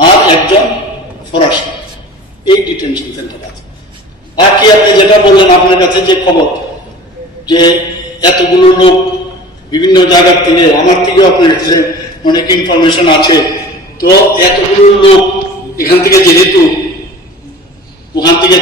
আর 1 জন ফরাসি। এই ডিটেনশন সেন্টার আছে। বাকি আপনি যেটা বললেন, আপনার কাছে যে খবর যে এতগুলো লোক বিভিন্ন জায়গার থেকে, আমার থেকেও আপনার কাছে অনেক ইনফরমেশন আছে। তো এতগুলো লোক এখান থেকে যেহেতু ওখান থেকে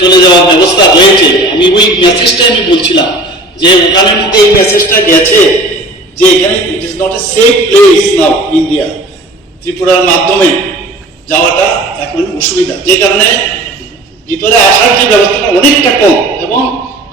চলে যাওয়ার ব্যবস্থা হয়েছে, আমি ওই মেসেজটা আমি বলছিলাম যে ওখানের মধ্যে এই মেসেজটা গেছে যে এখানে it is not a safe place now India. ত্রিপুরার মাধ্যমে যাওয়াটা এখন অসুবিধা, যে কারণে ভিতরে আসার যে ব্যবস্থাটা অনেকটা কম। এবং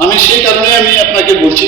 আমি সেই কারণে আমি আপনাকে বলছি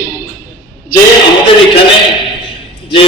যে আমাদের এখানে যে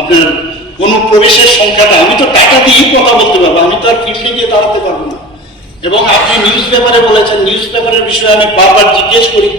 আপনার অনুপ্রবেশের সংখ্যাটা, আমি তো টাকা দিয়েই কথা বলতে পারবো, আমি তো আর ফিল্ডে গিয়ে দাঁড়াতে পারবো না। এবং আপনি নিউজ পেপারে বলেছেন, নিউজ পেপারের বিষয়ে আমি বারবার জিজ্ঞেস করি।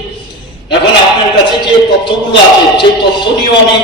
এখন আপনার কাছে যে তথ্যগুলো আছে, সেই তথ্য নিয়েও আমি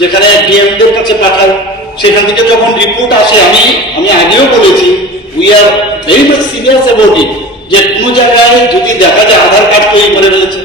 যেখানে ডিএমদের কাছে পাঠাই, সেখান থেকে যখন রিপোর্ট আসে, আমি আগেও বলেছি we are very much serious about it, যে কোনো জায়গায় যদি দেখা যায় আধার কার্ড তৈরি করে ফেলেছে।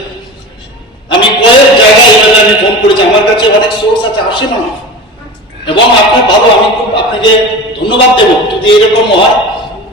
আমি কয়েক জায়গায় এভাবে আমি ফোন করেছি, আমার কাছে অনেক সোর্স আছে, আসে না। এবং আপনার ভালো, আমি খুব আপনাকে ধন্যবাদ দেব যদি এরকম হয়,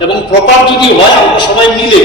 এবং প্রপার যদি হয়, আমরা সবাই মিলে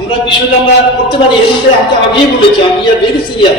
আমরা বিষয়টা আমরা করতে পারি। এর মধ্যে আমি আগেই বলেছি, আমি আর ভেরি সিরিয়াস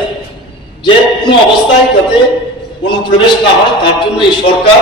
যে কোনো অবস্থায় যাতে কোনো প্রবেশ না হয়, তার জন্য এই সরকার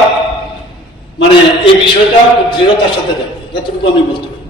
মানে এই বিষয়টা দৃঢ়তার সাথে দেবে, যতটুকু আমি বলতে পারি।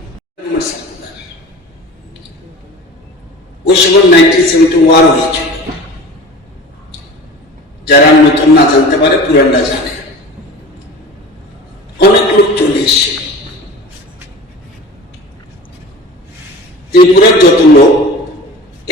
ওই সময় 1971 হয়েছিল। যারা নতুন না জানতে পারে, পুরানরা জানে। অনেক লোক চলে এসছে, ত্রিপুরার যত লোক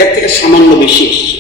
এর থেকে সামান্য বেশি এসছে,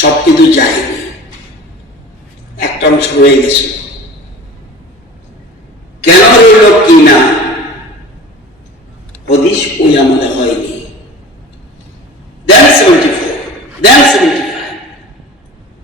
সব কিন্তু যায়নি, একটা অংশ রয়ে গেছে। কেন রইল কিনা হদিশ ওই আমলে হয়নি। দেন 74, দেন 75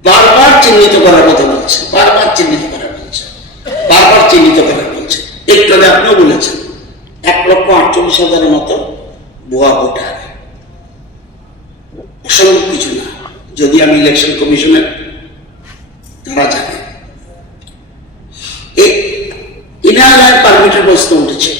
বারবার চিহ্নিত করার কথা বলছে, বারবার চিহ্নিত করার বলছে, বারবার চিহ্নিত করার বলছে। একটু আগে আপনিও বলেছেন 1,48,000 মতো ভুয়া ভোটার। অসম্ভব কিছু না, যদি আমি ইলেকশন কমিশনের তারা জানে। ইনার পারমিটের প্রশ্ন উঠেছে,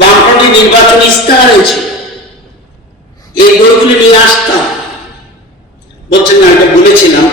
বামপন্থী নির্বাচন ইস্তাহার হয়েছে, এই বইগুলি নিয়ে আসতাম, বলছেন না এটা বলেছিলাম,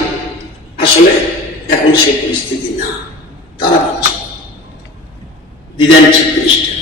আসলে এখন সেই পরিস্থিতি না। তারা বলছে দিদান চিফ মিনিস্টার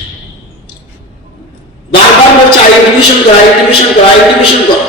বারবার বলছে আইন ডিভিশন করো, আইন ডিভিশন করো, আইন ডিভিশন করো,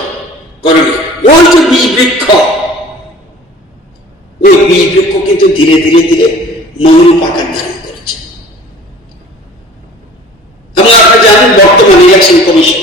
করেনি। ওই যে বীজ বৃক্ষ, ওই বীজ বৃক্ষ কিন্তু ধীরে ধীরে ধীরে ময়ূর পাকার ধারণ করেছে। এবং আপনি জানেন বর্তমান ইলেকশন কমিশন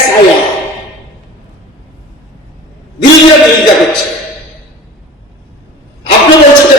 SIR বিরোধীরা বিরোধিতা করছে। আপনি বলছেন যে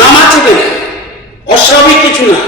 নাম আছে কেন, অস্বাভাবিক কিছু না,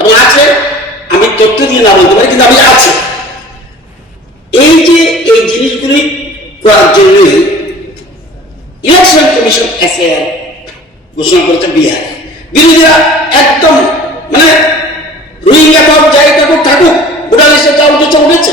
এবং আছে, আমি তথ্য দিয়ে না বলতে পারি, কিন্তু আমি আছে। এই যে এই জিনিসগুলি করার জন্যই ইলেকশন কমিশন SIR ঘোষণা করেছে বিহার। বিরোধীরা একদম মানে রোহিঙ্গা সব যাই থাকুক থাকুক, ভোটার লিস্টে যা উঠেছে উঠেছে।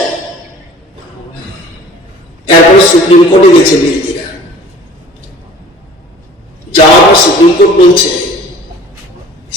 এরপরে সুপ্রিম কোর্টে গেছে বিরোধীরা, যাওয়ার পর সুপ্রিম কোর্ট বলছে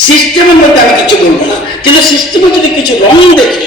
সিস্টেমের মধ্যে আমি কিছু বলবো না, কিন্তু সিস্টেমে যদি কিছু রং দেখি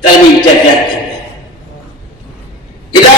তাহলে আমি ইন্টারফেয়ার করব। এটা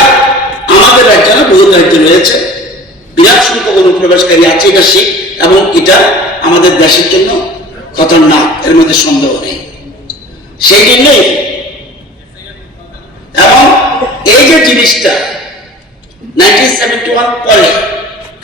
আমাদের রাজ্যে না, বহু রাজ্যে রয়েছে, বিরাট সংখ্যক অনুপ্রবেশকারী আছে, এটা শিখ, এবং এটা আমাদের দেশের জন্য খতরনাক, এর মধ্যে সন্দেহ নেই। সেই জন্যই এবং এই যে জিনিসটা 1971 পরে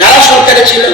কারা সরকারে ছিল,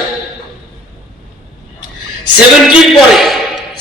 70 পরে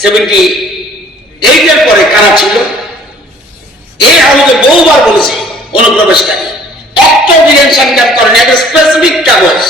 78 পরে কারা ছিল, এই আমাকে বহুবার বলেছে অনুপ্রবেশকারী একটা ডিটেনশন ক্যাম্প করেন, একটা স্পেসিফিক কাগজ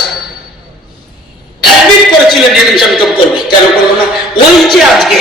অ্যাডমিট করেছিল ডিটেনশন ক্যাম্প করবে, কেন করবো না? ওই যে আজকে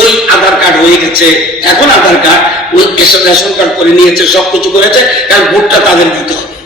ওই আধার কার্ড হয়ে গেছে, এখন আধার কার্ড ওই রেশন কার্ড করে নিয়েছে, সবকিছু করেছে, কারণ ভোটটা তাদের দিতে হবে।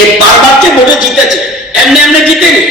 এই বারবার যে ভোটে জিতেছে, এমনি এমনি জিতেনি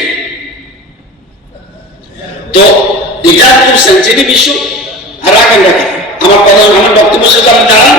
তো, এটা খুব সেন্সিটিভ ইস্যু। আর রাখেন রাখেন আমার কথা, আমার বক্তব্য শেষ, আপনি দাঁড়ান,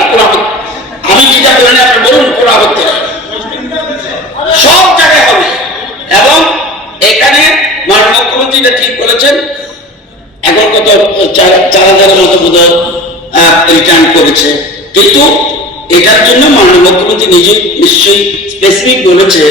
আমি যেটা বলেন আপনি বলুন, কোনো আপত্তি নেই, সব জায়গায় হবে। এবং এখানে মাননীয় মুখ্যমন্ত্রী এটা ঠিক বলেছেন, এখন কত 4,000 মতো বোধহয় রিটার্ন করেছে, কিন্তু এটার জন্য মাননীয় মুখ্যমন্ত্রী নিজে নিশ্চয়ই স্পেসিফিক বলেছে।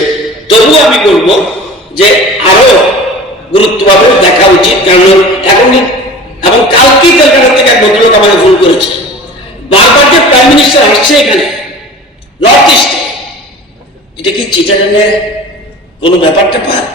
তবুও আমি বলবো যে আরো গুরুত্বভাবে দেখা উচিত, কারণ এখন এবং কালকেই কলকাতা থেকে এক ভদ্রলোক আমাকে ফোন করেছে, বারবার যে প্রাইম মিনিস্টার আসছে এখানে নর্থ ইস্টে, এটা কি চিটাগাংয়ের কোনো ব্যাপারটা পার?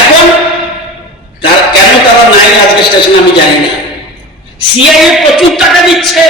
এখন কেন তারা নাই আজকে স্টেশন আমি জানি না। সিআইএ প্রচুর টাকা দিচ্ছে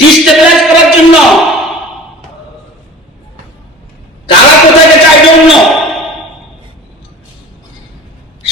ডিস্টেবিলাইজ করার জন্য, কারা কোথায় গেছে আই ডোন্ট নো।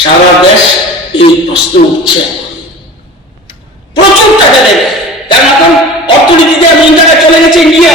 সারা দেশ এই প্রশ্ন উঠছে, প্রচুর টাকা দেবে, কারণ এখন অর্থনীতিতে এমন জায়গায় চলে গেছে ইন্ডিয়া,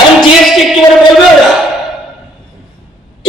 এবং জিএসটি একটু করে বলবে ওরা,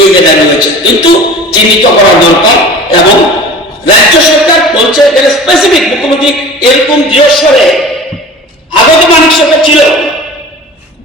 এই জায়গায় রয়েছে, কিন্তু চিহ্নিত করা দরকার। এবং রাজ্য সরকার বলছে এখানে স্পেসিফিক, মুখ্যমন্ত্রী এরকম দৃঢ়স্বরে, আগত মানিক সরকার ছিল,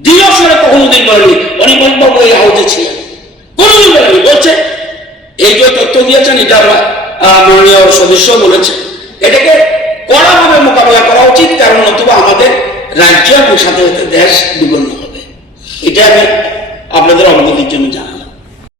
দৃঢ়স্বরে কখনোদিন বলেনি, অনির্বাণবাবু এই হাউসে ছিলেন, কোনোদিন বলেনি, বলছে এই যে তথ্য দিয়েছেন এটা মাননীয় সদস্য বলেছে, এটাকে কড়াভাবে মোকাবেলা করা উচিত, কারণ নতুবা আমাদের রাজ্য এবং সাথে সাথে দেশ বিপন্ন হবে। এটা আমি আপনাদের অবগতির জন্য জানালাম।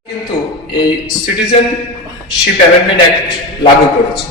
কিন্তু এই সিটিজেনশিপ অ্যামেন্ডমেন্ট অ্যাক্ট লাগু করেছে,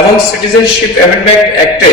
এবং সিটিজেনশিপ অ্যামেন্ডমেন্ট অ্যাক্টে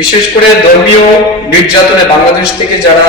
বিশেষ করে ধর্মীয় নির্যাতনে বাংলাদেশ থেকে যারা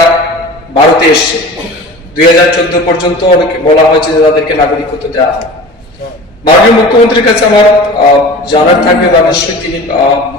ভারতে এসছে 2014 পর্যন্ত অনেকে বলা হয়েছে যে তাদেরকে নাগরিকত্ব দেওয়া হয়, মাননীয় মুখ্যমন্ত্রীর কাছে আমার জানার থাকবে বা নিশ্চয়ই তিনি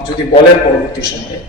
যদি বলেন পরবর্তী সময়ে,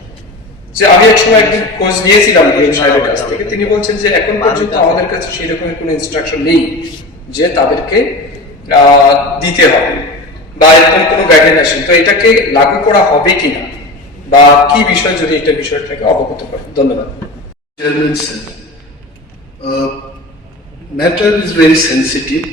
যে আমি এক সময় একদিন খোঁজ নিয়েছিলাম ডিএম সাহেবের কাছ থেকে, তিনি বলছেন যে এখন পর্যন্ত আমাদের কাছে সেই রকমের কোনো ইনস্ট্রাকশন নেই যে তাদেরকে দিতে হবে বা এরকম কোনো গাইডলাইন আসেন। তো এটাকে লাগু করা হবে কিনা বা কি বিষয়, যদি এটা বিষয়টাকে অবগত করেন। ধন্যবাদ। Chairman said, matter is very sensitive.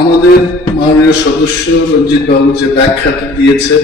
আমাদের মাননীয় সদস্য রঞ্জিত বাবু যে ব্যাখ্যাটা দিয়েছেন,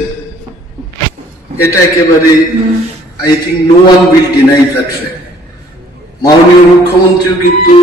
এটা একেবারে I think no one will deny that fact. মাননীয় মুখ্যমন্ত্রীও কিন্তু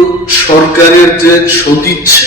সরকারের যে সদিচ্ছা,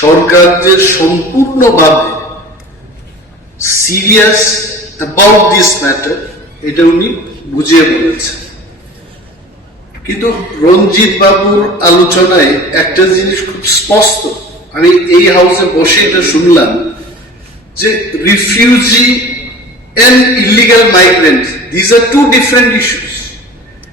সরকার যে সম্পূর্ণভাবে সিরিয়াস অ্যাবাউট দিস ম্যাটার, এটা উনি বুঝিয়ে বলেছেন। কিন্তু রঞ্জিত বাবুর আলোচনায় একটা জিনিস খুব স্পষ্ট, আমি এই হাউসে বসে এটা শুনলাম, যে refugee and illegal migrant, this are two different issues.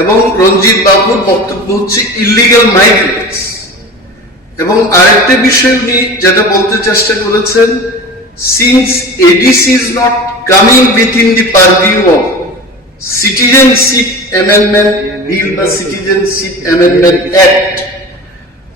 এবং রঞ্জিত বাবুর বক্তব্য হচ্ছে ইলিগাল মাইগ্রেন্টস। এবং আরেকটা বিষয় উনি যেটা বলতে চেষ্টা করেছেন, since ADC is not coming within the পারভিউ of citizenship amendment bill বা সিটিজেনশিপ অ্যামেন্ডমেন্ট অ্যাক্ট,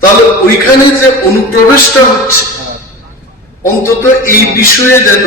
তাহলে ওইখানে যে অনুপ্রবেশটা হচ্ছে, অন্তত এই বিষয়ে যেন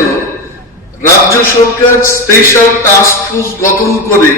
রাজ্য সরকার স্পেশাল টাস্ক ফোর্স গঠন করে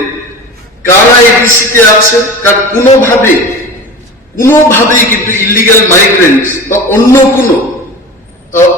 কারা এডিসিতে আছে, কার কোনোভাবেই কিন্তু ইলিগাল মাইগ্রেন্টস বা অন্য কোনো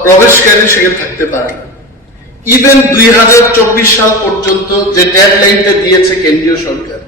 প্রবেশকারী সেখানে থাকতে পারে না। ইভেন 2024 সাল পর্যন্ত যে ডেডলাইনটা দিয়েছে কেন্দ্রীয় সরকার,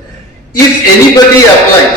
ইফ এনিবডি অ্যাপ্লাইজ,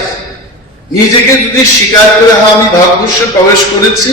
নিজেকে যদি স্বীকার করে হ্যাঁ আমি ভারতবর্ষে প্রবেশ করেছি,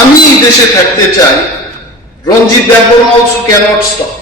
আমি এই দেশে থাকতে চাই, Ranjit Debbarma also cannot stop,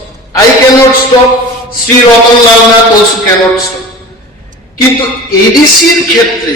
I cannot stop, Shri Ratanlal Nath also cannot stop. কিন্তু এডিসির ক্ষেত্রে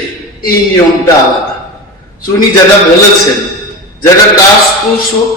এই নিয়মটা আলাদা। উনি যেটা বলেছেন, যেটা টাস্ক ফোর্স হোক,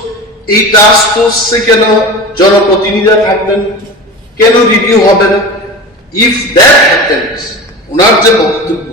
এই টাস্ক ফোর্সে কেন জনপ্রতিনিধিরা থাকবেন, কেন রিভিউ হবে না? ইফ দ্যাট হ্যাপেন্স, ওনার যে বক্তব্য,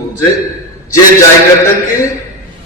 যে জায়গাটাকে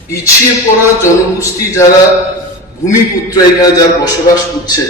পিছিয়ে পড়া জনগোষ্ঠী যারা ভূমিপুত্র এখানে যারা বসবাস করছে,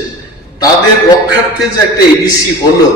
তাদের রক্ষার্থে যে একটা এডিসি হলো,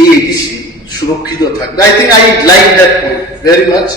এই এডিসি সুরক্ষিত থাকবে। I think I like that point very much.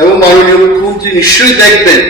এবং মাননীয় মুখ্যমন্ত্রী নিশ্চয়ই দেখবেন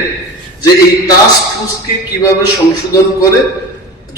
যে এই টাস্ক ফোর্সকে কিভাবে সংশোধন করে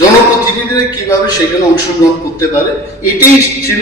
জনপ্রতিনিধিরা কিভাবে সেখানে অংশগ্রহণ করতে পারে, এটাই ছিল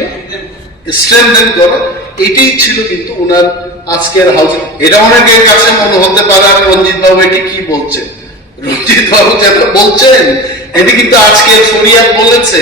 স্ট্রেংথেন করা, এটাই ছিল কিন্তু ওনার আজকের হাউস। এটা অনেকের কাছে মনে হতে পারে রঞ্জিত বাবু এটি কি বলছেন। রঞ্জিত বাবু যেটা বলছেন এটি কিন্তু আজকে ফরিয়াদ বলেছে,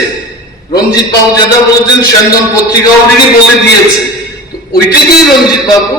রঞ্জিত বাবু যেটা বলেছেন সেন্দন পত্রিকা অলরেডি বলে দিয়েছে। তো ওইটাকেই রঞ্জিত বাবু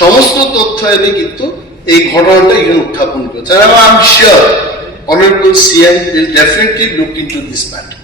সমস্ত তথ্য এনে কিন্তু এই ঘটনাটা এখানে উত্থাপন করেছে। I am sure Honorable CM will definitely look into this matter.